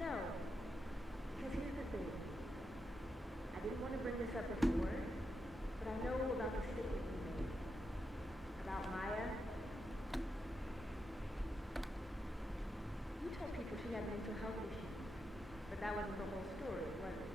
No. Because here's the thing. I didn't want to bring this up before, but I know about the statement you made. About Maya. You told people she had mental health issues, but that wasn't the whole story, was it?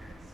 That's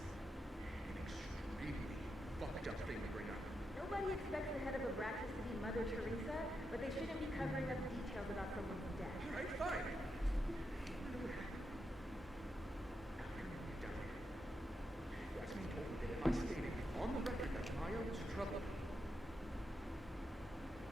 an extremely fucked up thing to bring up. Nobody expects the head of Abraxas to be Mother Teresa, but they shouldn't be covering up details about someone's death. Alright, fine. Yasmin told me that if I stated on the record that Maya was trouble,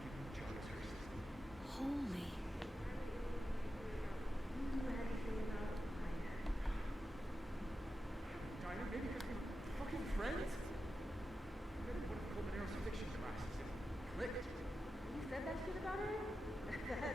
give me job as her assistant. Holy. Diamond, maybe because we're fucking friends? I read in one of Colmenaro's fiction classes. It clicked. You said that shit about her?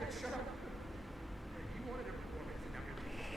Shut up. You wanted a performance and now you're leaving.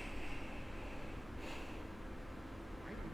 I will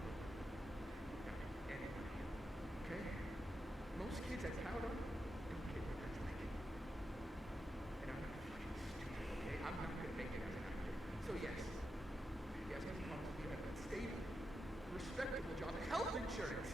not anybody. Okay? Most kids at Calodon don't get what that's like. And I'm not fucking stupid, okay? I'm not gonna make it as an actor. So yes, Yasmin promised me a stable, respectable job, health insurance.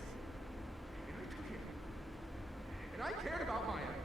And I took it. And I cared about Maya.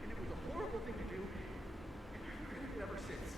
And it was a horrible thing to do. And I've regretted it ever since.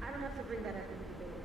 I don't have to bring that up in the debate.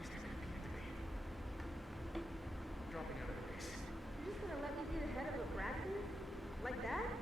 This doesn't have to be a debate. I'm dropping out of the race. You're just gonna let me be the head of Abraxas? Like that?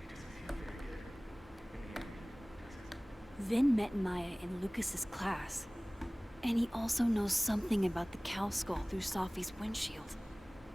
It doesn't feel very good. In the end, does it? Vin met Maya in Lucas's class. And he also knows something about the cow skull through Sophie's windshield,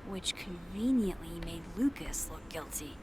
which conveniently made Lucas look guilty.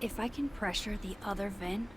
If I can pressure the other Vin,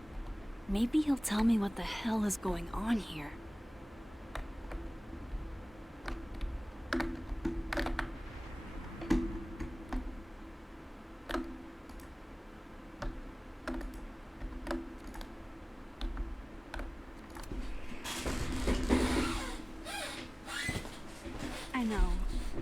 maybe he'll tell me what the hell is going on here.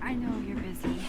I know you're busy.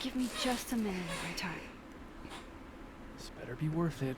Give me just a minute of your time. This better be worth it.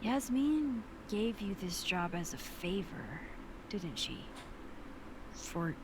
Yasmin gave you this job as a favor, didn't she? For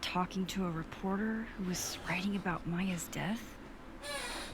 talking to a reporter who was writing about Maya's death?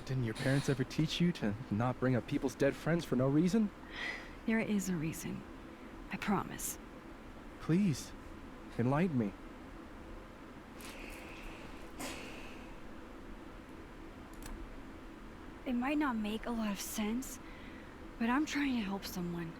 Didn't your parents ever teach you to not bring up people's dead friends for no reason? There is a reason. I promise. Please, enlighten me. It might not make a lot of sense, but I'm trying to help someone.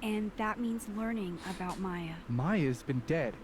And that means learning about Maya. Maya's been dead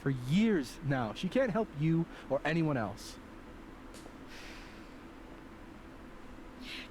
for years now. She can't help you or anyone else.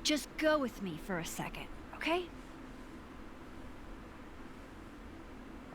Just go with me for a second, okay?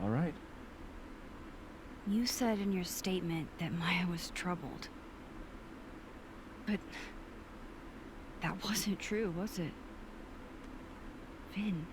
All right. You said in your statement that Maya was troubled. But that wasn't true, was it? Vin,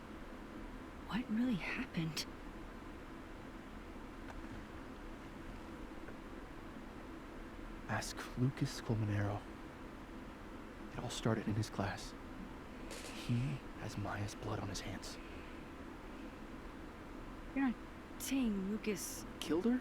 what really happened? Ask Lucas Colmenero. It all started in his class. He has Maya's blood on his hands. You're not saying Lucas Killed her?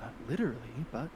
Not literally, but...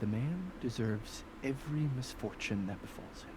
The man deserves every misfortune that befalls him.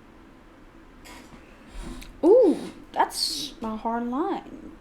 Ooh, that's a hard line.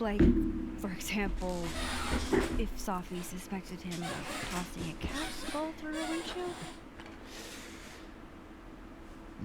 Like, for example, if Sophie suspected him of tossing a cat skull through a windshield?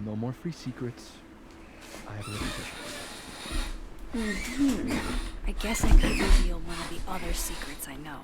No more free secrets. I have a reputation. I guess I could reveal one of the other secrets I know.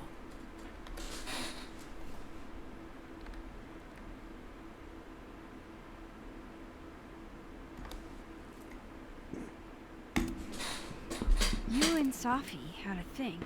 You and Sophie had a thing,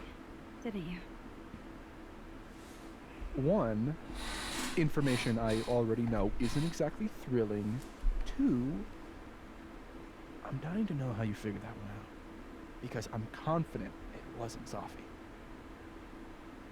didn't you? One, information I already know isn't exactly thrilling. Two, I'm dying to know how you figured that one out. Because I'm confident it wasn't Sophie.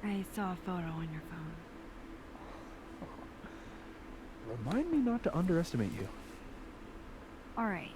I saw a photo on your phone. Remind me not to underestimate you. Alright.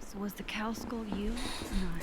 So was the cow skull you or not?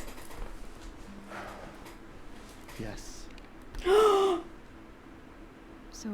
Yes. So,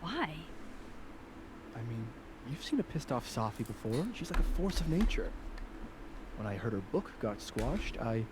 why? I mean, you've seen a pissed off Sophie before. She's like a force of nature. When I heard her book got squashed, I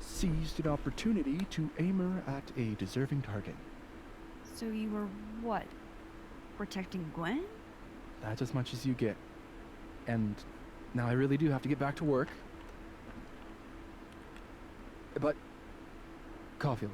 seized an opportunity to aim her at a deserving target. So you were what? Protecting Gwen? That's as much as you get. And now I really do have to get back to work. But, Caulfield,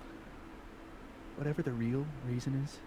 whatever the real reason is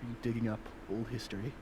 for you digging up old history,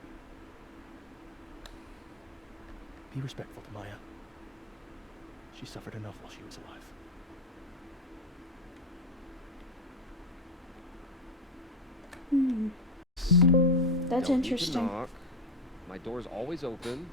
be respectful to Maya. She suffered enough while she was alive. That's Don't need to interesting. knock. My door's always open.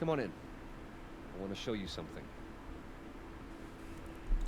Come on in. I want to show you something.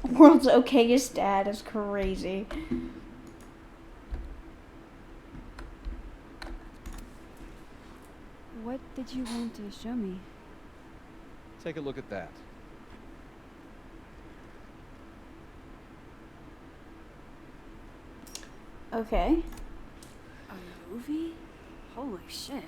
World's okayest dad is crazy. What did you want to show me? Take a look at that. Okay. A movie? Holy shit.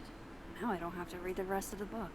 Now I don't have to read the rest of the book.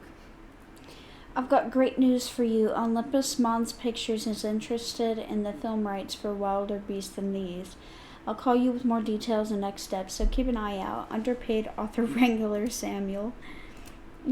I've got great news for you. Olympus Mons Pictures is interested in the film rights for Wilder Beasts Than These. I'll call you with more details and next steps, so keep an eye out. Underpaid author Wrangler Samuel.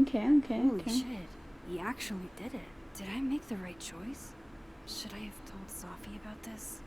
Okay. Holy shit. He actually did it. Did I make the right choice? Should I have told Sophie about this?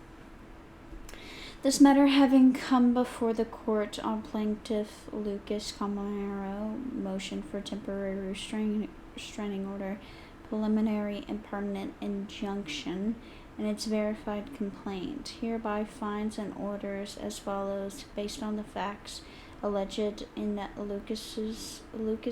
This matter having come before the court on plaintiff Lucas Camarero motion for temporary restraining order, preliminary and permanent injunction, and its verified complaint, hereby finds and orders as follows, based on the facts alleged in Lucas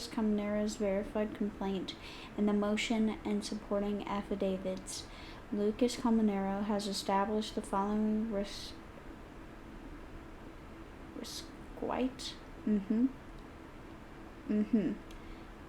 Camarero's verified complaint and the motion and supporting affidavits. Lucas Comunero has established the following respite.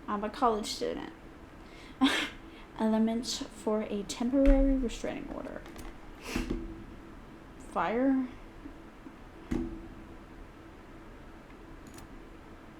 I'm a college student. Elements for a temporary restraining order. Fire.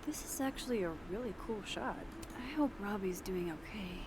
This is actually a really cool shot. I hope Robbie's doing okay.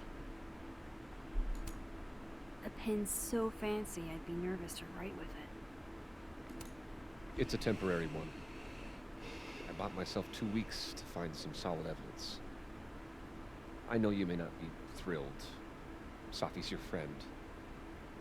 A pen's so fancy I'd be nervous to write with it. It's a temporary one. I bought myself 2 weeks to find some solid evidence. I know you may not be thrilled. Safi's your friend.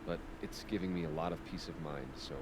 But it's giving me a lot of peace of mind, so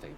thank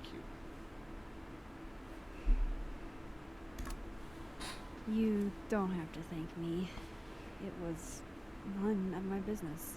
you. You don't have to thank me. It was none of my business.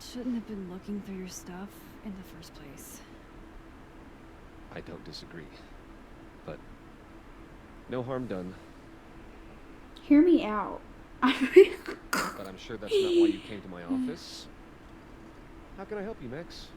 Shouldn't have been looking through your stuff in the first place. I don't disagree. But no harm done. Hear me out. But I'm sure that's not why you came to my office. How can I help you, Max?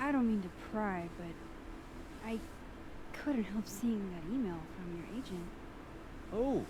I don't mean to pry, but I couldn't help seeing that email from your agent. Oh,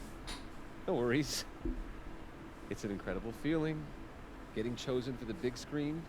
no worries. It's an incredible feeling. Getting chosen for the big screen.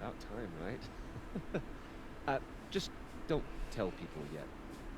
About time, right? Just don't tell people yet.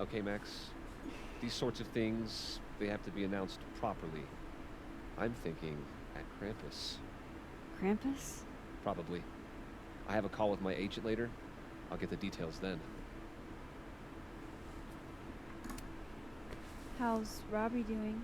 Okay, Max? These sorts of things, they have to be announced properly. I'm thinking at Krampus. Krampus? Probably. I have a call with my agent later. I'll get the details then. How's Robbie doing?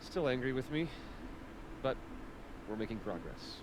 Still angry with me, but we're making progress.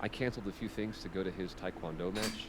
I canceled a few things to go to his taekwondo match.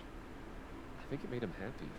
I think it made him happy.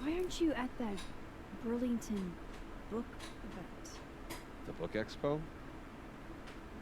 Why aren't you at that Burlington book event? The book expo?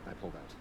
I pulled out.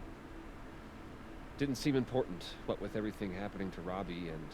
Didn't seem important, what with everything happening to Robbie and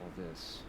all this.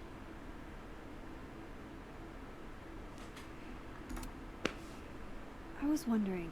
I was wondering,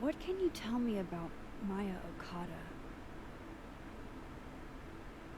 what can you tell me about Maya Okada?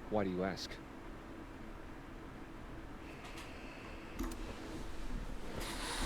Why do you ask?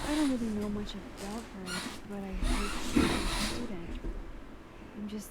I don't really know much about her, but I heard she was a student. I'm just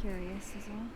curious is all.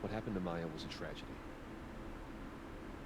What happened to Maya was a tragedy.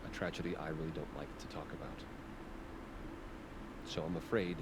A tragedy I really don't like to talk about. So I'm afraid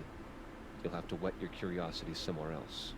you'll have to whet your curiosity somewhere else.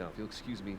Now, if you'll excuse me,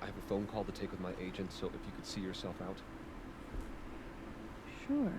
I have a phone call to take with my agent, so if you could see yourself out. Sure.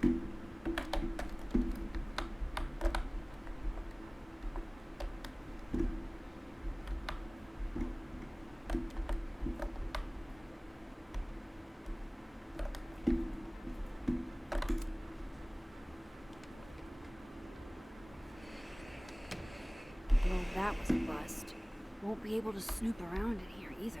Well, that was a bust. Won't be able to snoop around in here either.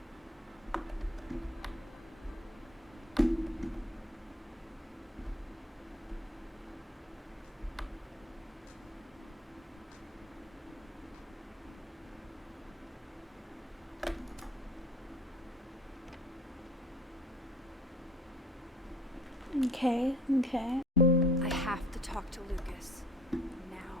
Okay. I have to talk to Lucas. Now.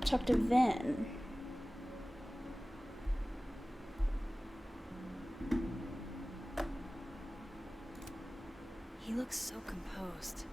Talk to Vin. He looks so composed.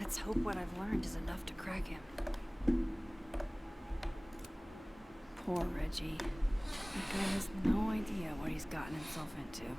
Let's hope what I've learned is enough to crack him. Poor Reggie. That guy has no idea what he's gotten himself into.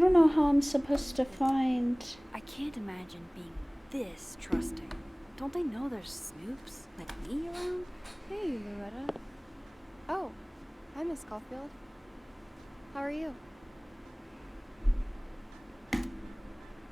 don't know how I'm supposed to find... I can't imagine being this trusting. Don't they know there's snoops like me around? Hey, Loretta. Oh, hi, Miss Caulfield. How are you?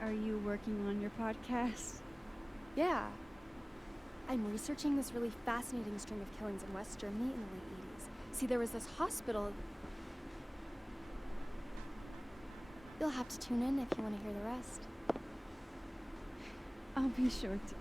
Are you working on your podcast? Yeah. I'm researching this really fascinating string of killings in West Germany in the late 80s. See, there was this hospital... You'll have to tune in if you want to hear the rest. I'll be sure to.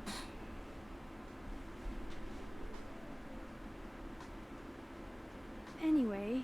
Anyway,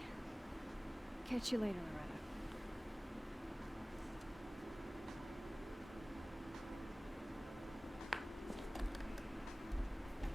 catch you later,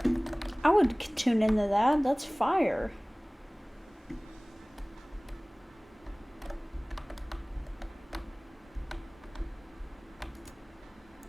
Loretta. I would tune into that. That's fire.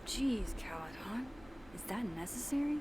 Jeez, Caledon. Is that necessary?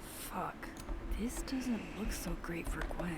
Fuck. This doesn't look so great for Gwen.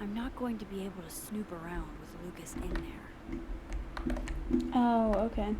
I'm not going to be able to snoop around with Lucas in there. Oh, okay.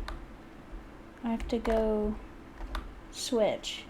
I have to go switch.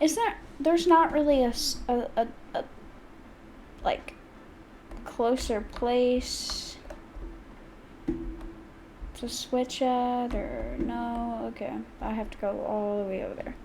Is there's not really a like closer place to switch at, or no? Okay, I have to go all the way over there.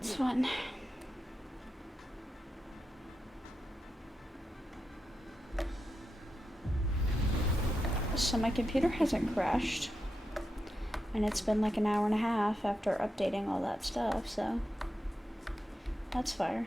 It's fine. So my computer hasn't crashed, and it's been like an hour and a half after updating all that stuff, so that's fire.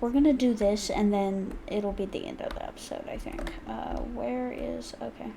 We're gonna do this and then it'll be the end of the episode, I think. Where is... okay.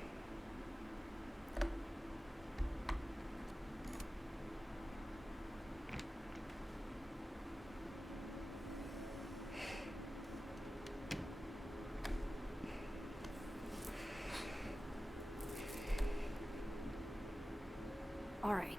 Alright,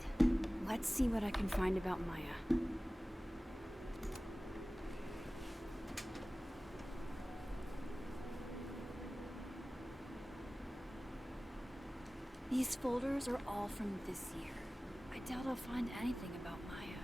let's see what I can find about Maya. These folders are all from this year. I doubt I'll find anything about Maya.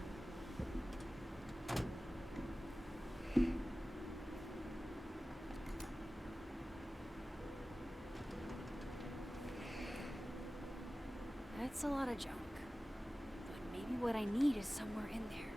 That's a lot of junk. But maybe what I need is somewhere in there.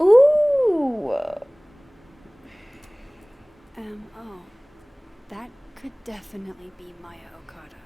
Ooh! Oh. That could definitely be Maya Okada.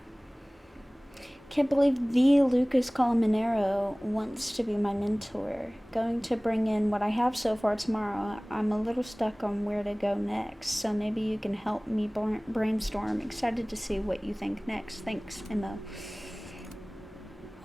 Can't believe the Lucas Colaminero wants to be my mentor. Going to bring in what I have so far tomorrow. I'm a little stuck on where to go next, so maybe you can help me brainstorm. Excited to see what you think next. Thanks, Emma.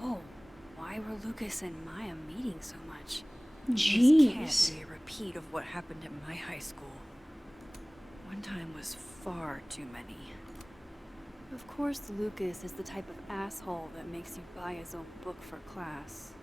Oh, why were Lucas and Maya meeting so much? Jeez. This can't be a repeat of what happened at my high school. One time was far too many. Of course, Lucas is the type of asshole that makes you buy his own book for class.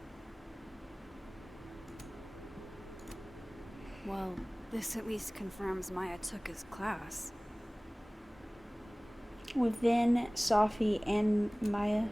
Well, this at least confirms Maya took his class. With Vin, Sophie, and Maya.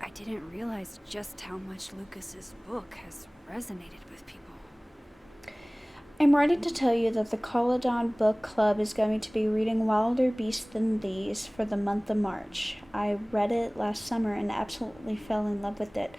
I didn't realize just how much Lucas's book has resonated with people. I'm ready to tell you that the Caledon Book Club is going to be reading Wilder Beasts Than These for the month of March. I read it last summer and absolutely fell in love with it.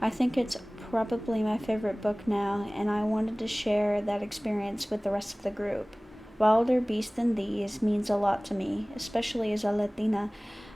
I think it's probably my favorite book now, and I wanted to share that experience with the rest of the group. Wilder Beasts Than These means a lot to me, especially as a Latina.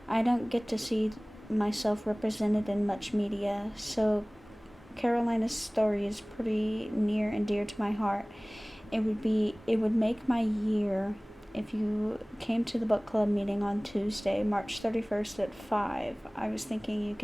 I don't get to see myself represented in much media, so Carolina's story is pretty near and dear to my heart. It would make my year if you came to the book club meeting on Tuesday, March 31st at 5, I was thinking you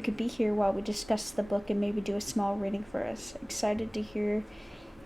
could be here while we discuss the book and maybe do a small reading for us. Excited to hear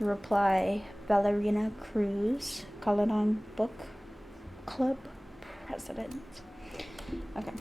your reply, Ballerina Cruz, Caledon Book Club President. Okay.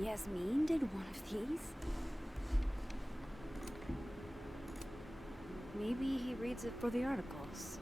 Yasmin did one of these? Maybe he reads it for the articles.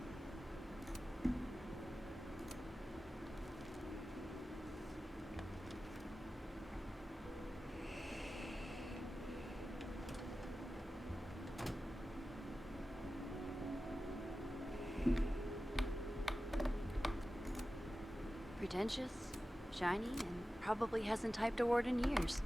Pretentious, shiny, and probably hasn't typed a word in years.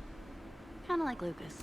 Kinda like Lucas.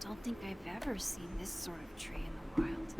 Don't think I've ever seen this sort of tree in the wild.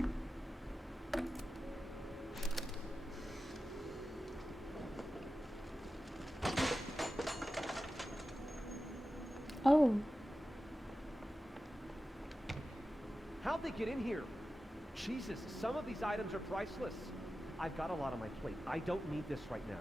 Oh. How'd they get in here? Jesus, some of these items are priceless. I've got a lot on my plate. I don't need this right now.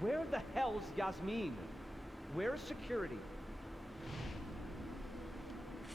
Where the hell's Yasmin? Where's security?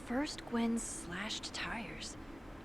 First Gwen's slashed tires,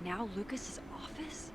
now Lucas's office?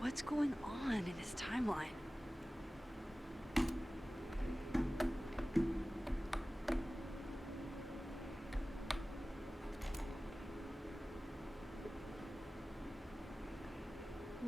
What's going on in his timeline?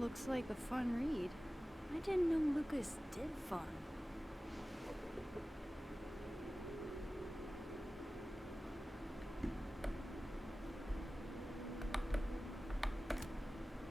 Looks like a fun read. I didn't know Lucas did fun.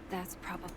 That's probably...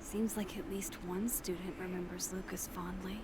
Seems like at least one student remembers Lucas fondly.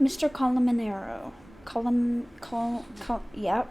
Mr. Colomanero. Yeah,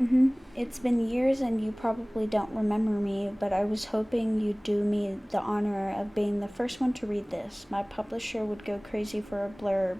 It's been years and you probably don't remember me, but I was hoping you'd do me the honor of being the first one to read this. My publisher would go crazy for a blurb,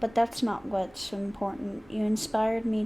but that's not what's important. You inspired me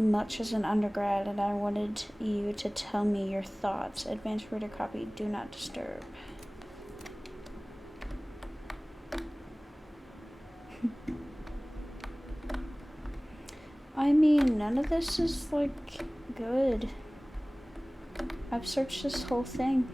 much as an undergrad, and I wanted you to tell me your thoughts. Advanced reader copy, do not disturb. I mean, none of this is, like, good. I've searched this whole thing.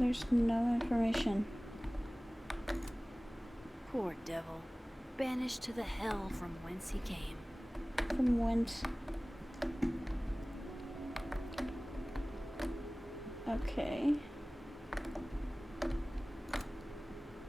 There's no information. Poor devil. Banished to the hell from whence he came. From whence? Okay.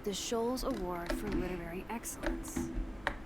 The Scholes Award for Literary Excellence.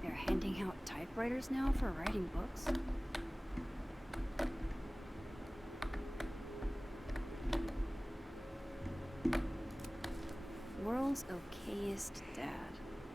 They're handing out typewriters now for writing books. World's okayest dad.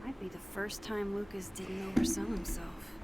Might be the first time Lucas didn't oversell himself.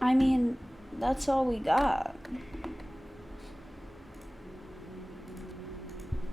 I mean, that's all we got.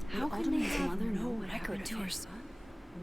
How could his mother know what happened to her son?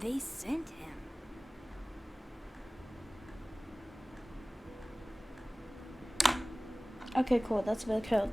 They sent him. Okay, cool. That's a bit cool.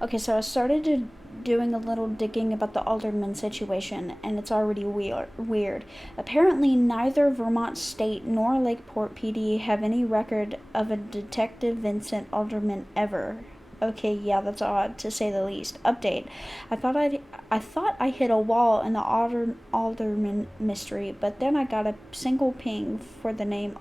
Okay, so I started doing a little digging about the Alderman situation, and it's already weird. Apparently, neither Vermont State nor Lakeport PD have any record of a Detective Vincent Alderman ever. Okay, yeah, that's odd, to say the least. Update. I thought I hit a wall in the Alderman mystery, but then I got a single ping for the name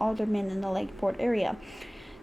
Alderman in the Lakeport area.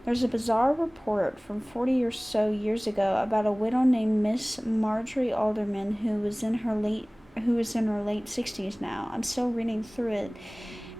There's a bizarre report from 40 or so years ago about a widow named Miss Marjorie Alderman who was in her late 60s now. I'm still reading through it,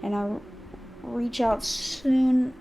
and I'll reach out soon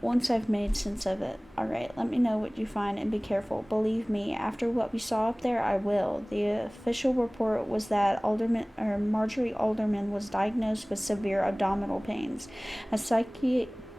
once I've made sense of it. Alright, let me know what you find and be careful. Believe me, after what we saw up there, I will. The official report was that Marjorie Alderman was diagnosed with severe abdominal pains. A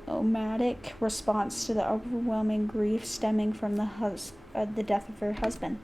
omatic response to the overwhelming grief stemming from the death of her husband.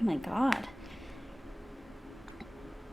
Oh my God.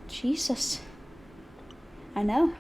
Jesus. I know.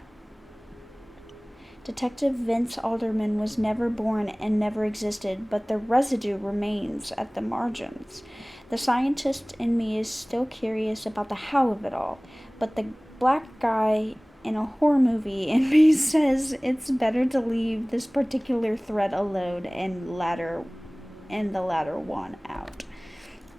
Detective Vince Alderman was never born and never existed, but the residue remains at the margins. The scientist in me is still curious about the how of it all, but the black guy in a horror movie in me says it's better to leave this particular thread alone and the latter one out.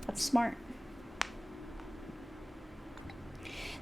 That's smart.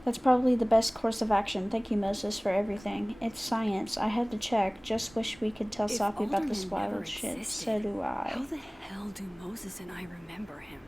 That's probably the best course of action. Thank you, Moses, for everything. It's science. I had to check. Just wish we could tell Sophie about this wild shit. So do I. How the hell do Moses and I remember him?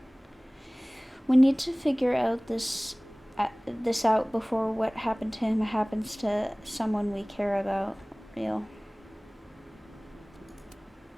We need to figure out this out before what happened to him happens to someone we care about. Real.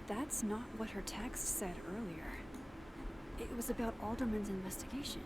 That's not what her text said earlier. It was about Alderman's investigation.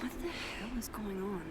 What the hell is going on?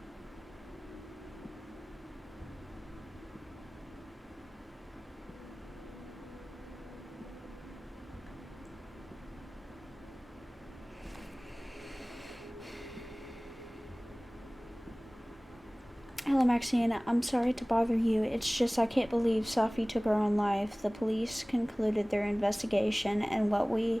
Hello, Maxine. I'm sorry to bother you. It's just I can't believe Sophie took her own life. The police concluded their investigation, and what we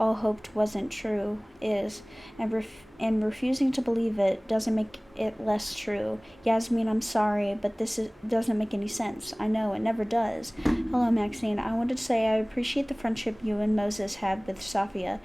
all hoped wasn't true is, and refusing to believe it doesn't make it less true. Yasmin, I'm sorry, but doesn't make any sense. I know, it never does. Hello, Maxine. I wanted to say I appreciate the friendship you and Moses had with Sophia.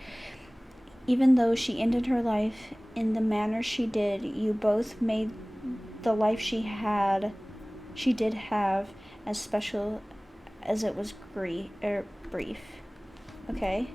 Even though she ended her life in the manner she did, you both made the life she did have, as special as it was brief. Okay?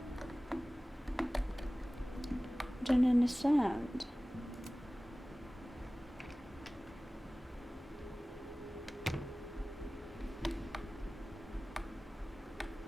Don't understand.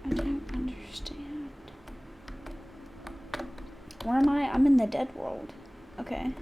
I don't understand. Where am I? I'm in the dead world. Okay.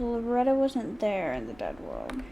Loretta wasn't there in the dead world.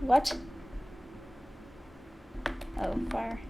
What? Oh, fire.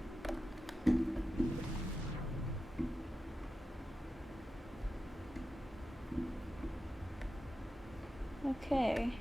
Okay.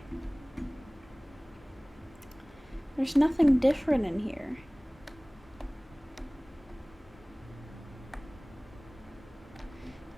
There's nothing different in here.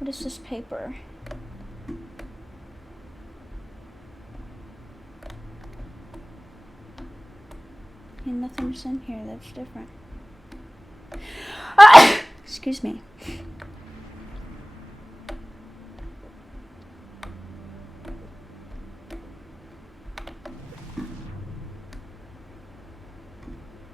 What is this paper? And nothing's in here that's different. Ah! Excuse me.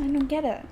I don't get it.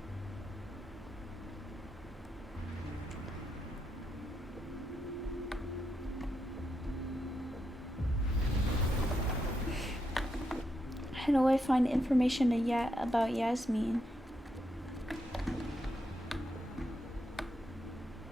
How do I find information about Yasmin?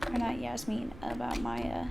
Or not Yasmin, about Maya.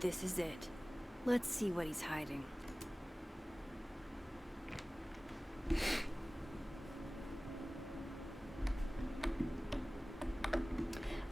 This is it. Let's see what he's hiding.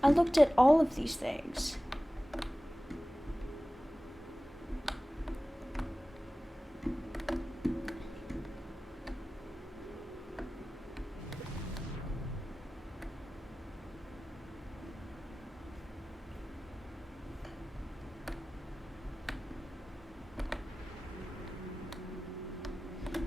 I looked at all of these things.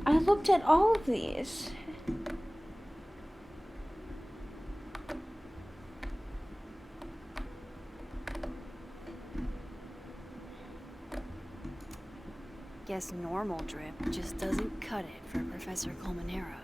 I looked at all of these. Guess normal drip just doesn't cut it for Professor Colmenero.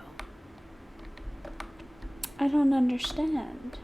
I don't understand.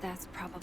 That's probably...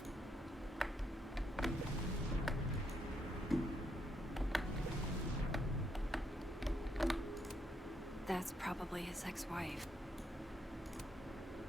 That's probably his ex-wife.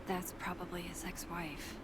That's probably his ex-wife.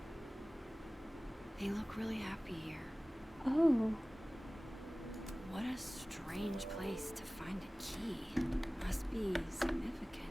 They look really happy here. Oh. What a strange place to find a key. Must be significant.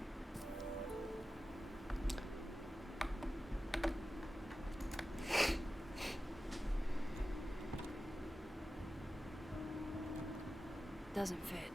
Doesn't fit.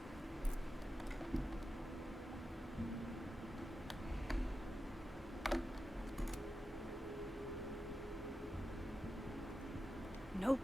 Nope.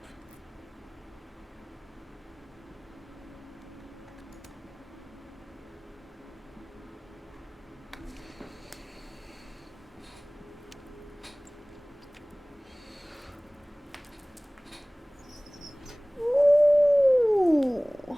Ooh.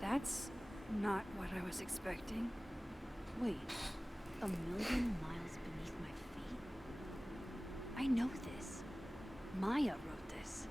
That's not what I was expecting. Wait, 1,000,000 miles beneath my feet? I know this. Maya wrote this.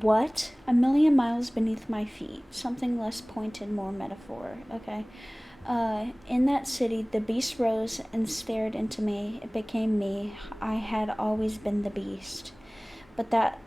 What? 1,000,000 miles beneath my feet. Something less pointed, more metaphor. Okay. In that city, the beast rose and stared into me. It became me. I had always been the beast. But that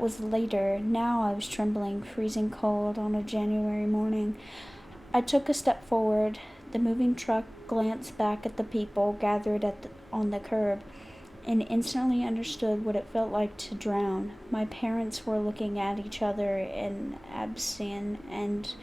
was later. Now I was trembling, freezing cold on a January morning. I took a step forward. The moving truck glanced back at the people gathered on the curb and instantly understood what it felt like to drown. My parents were looking at each other in absence and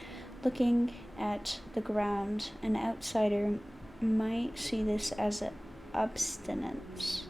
looking at the ground. An outsider might see this as abstinence,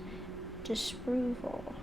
disapproval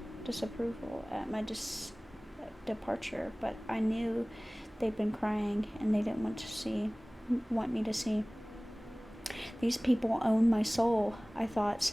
at my departure, but I knew they'd been crying and they didn't want me to see. These people own my soul, I thought.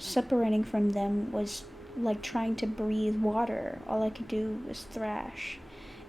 Separating from them was like trying to breathe water. All I could do was thrash.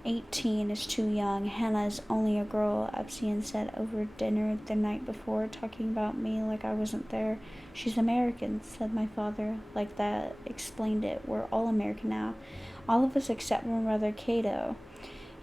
18 is too young. Hannah's only a girl, Epstein said over dinner the night before, talking about me like I wasn't there. She's American, said my father. Like that explained it. We're all American now. All of us except my brother Kato.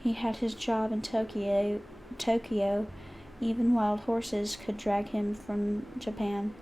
He had his job in Tokyo. Even wild horses could drag him from Japan.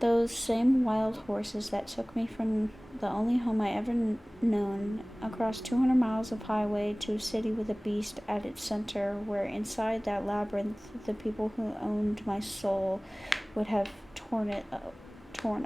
Those same wild horses that took me from the only home I ever known across 200 miles of highway to a city with a beast at its center, where inside that labyrinth the people who owned my soul would have torn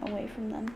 away from them.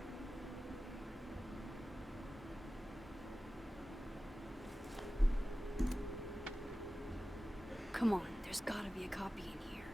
Come on, there's gotta be a copy in here.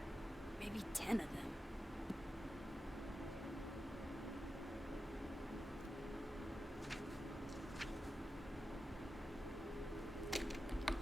Maybe 10 of them.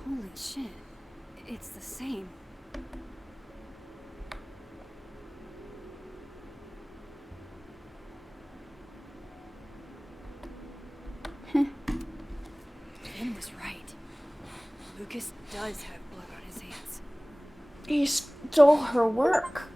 Holy shit. It's the same. Finn was right. Lucas does have blood on his hands. He stole her work.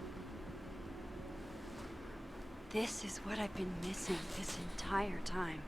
This is what I've been missing this entire time.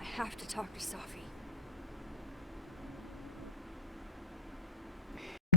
I have to talk to Safi.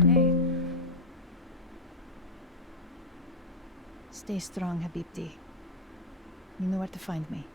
Hey. Stay strong, Habibti. You know where to find me.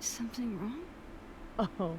Something wrong? Oh.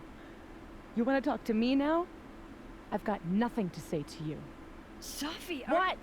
You want to talk to me now? I've got nothing to say to you. Safi, What?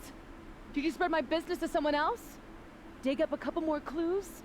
Did you spread my business to someone else? Dig up a couple more clues?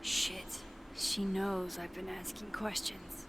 Shit. She knows I've been asking questions.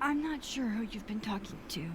I'm not sure who you've been talking to,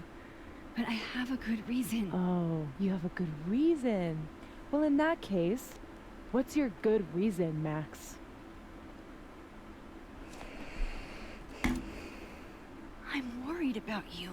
But I have a good reason. Oh, you have a good reason. Well, in that case, what's your good reason, Max? I'm worried about you.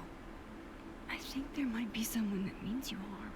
I think there might be someone that means you harm.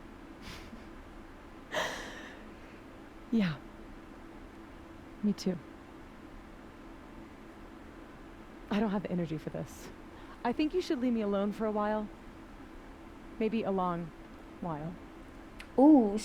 Yeah. Me too. I don't have the energy for this. I think you should leave me alone for a while. Maybe a long while. Ooh,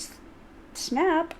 snap.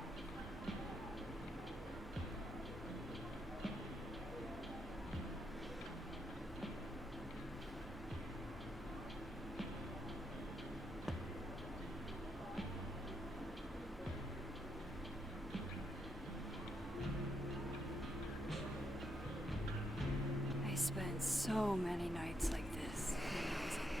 I spent so many nights like this when I was on the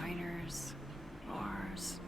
road. Diners, bars,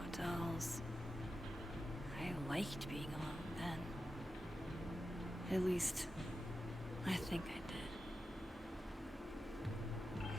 hotels. I liked being alone then. At least, I think I did.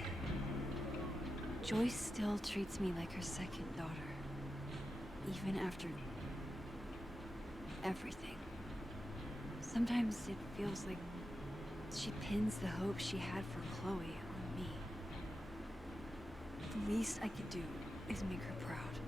Joyce still treats me like her second daughter, even after everything. Sometimes it feels like she pins the hope she had for Chloe on me. The least I could do is make her proud.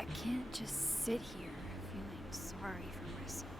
I can't just sit here feeling sorry for myself.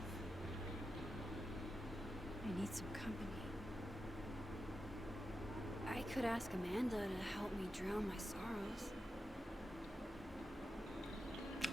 I need some company. I could ask Amanda to help me drown my sorrows.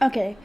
Okay.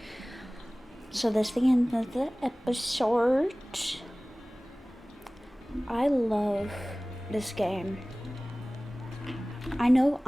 So that's the end of the episode. I love this game. I know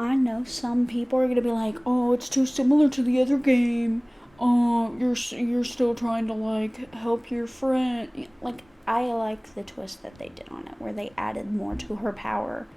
some people are gonna be like, oh, it's too similar to the other game. Oh, you're still trying to like help your friend. Like, I like the twist that they did on it, where they added more to her power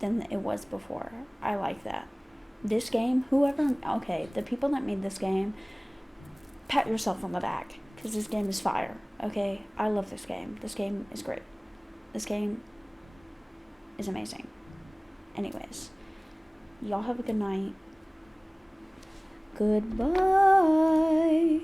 than it was before. I like that. This game, the people that made this game, pat yourself on the back, because this game is fire. Okay, I love this game. This game is great. This game is amazing. Anyways, y'all have a good night. Goodbye.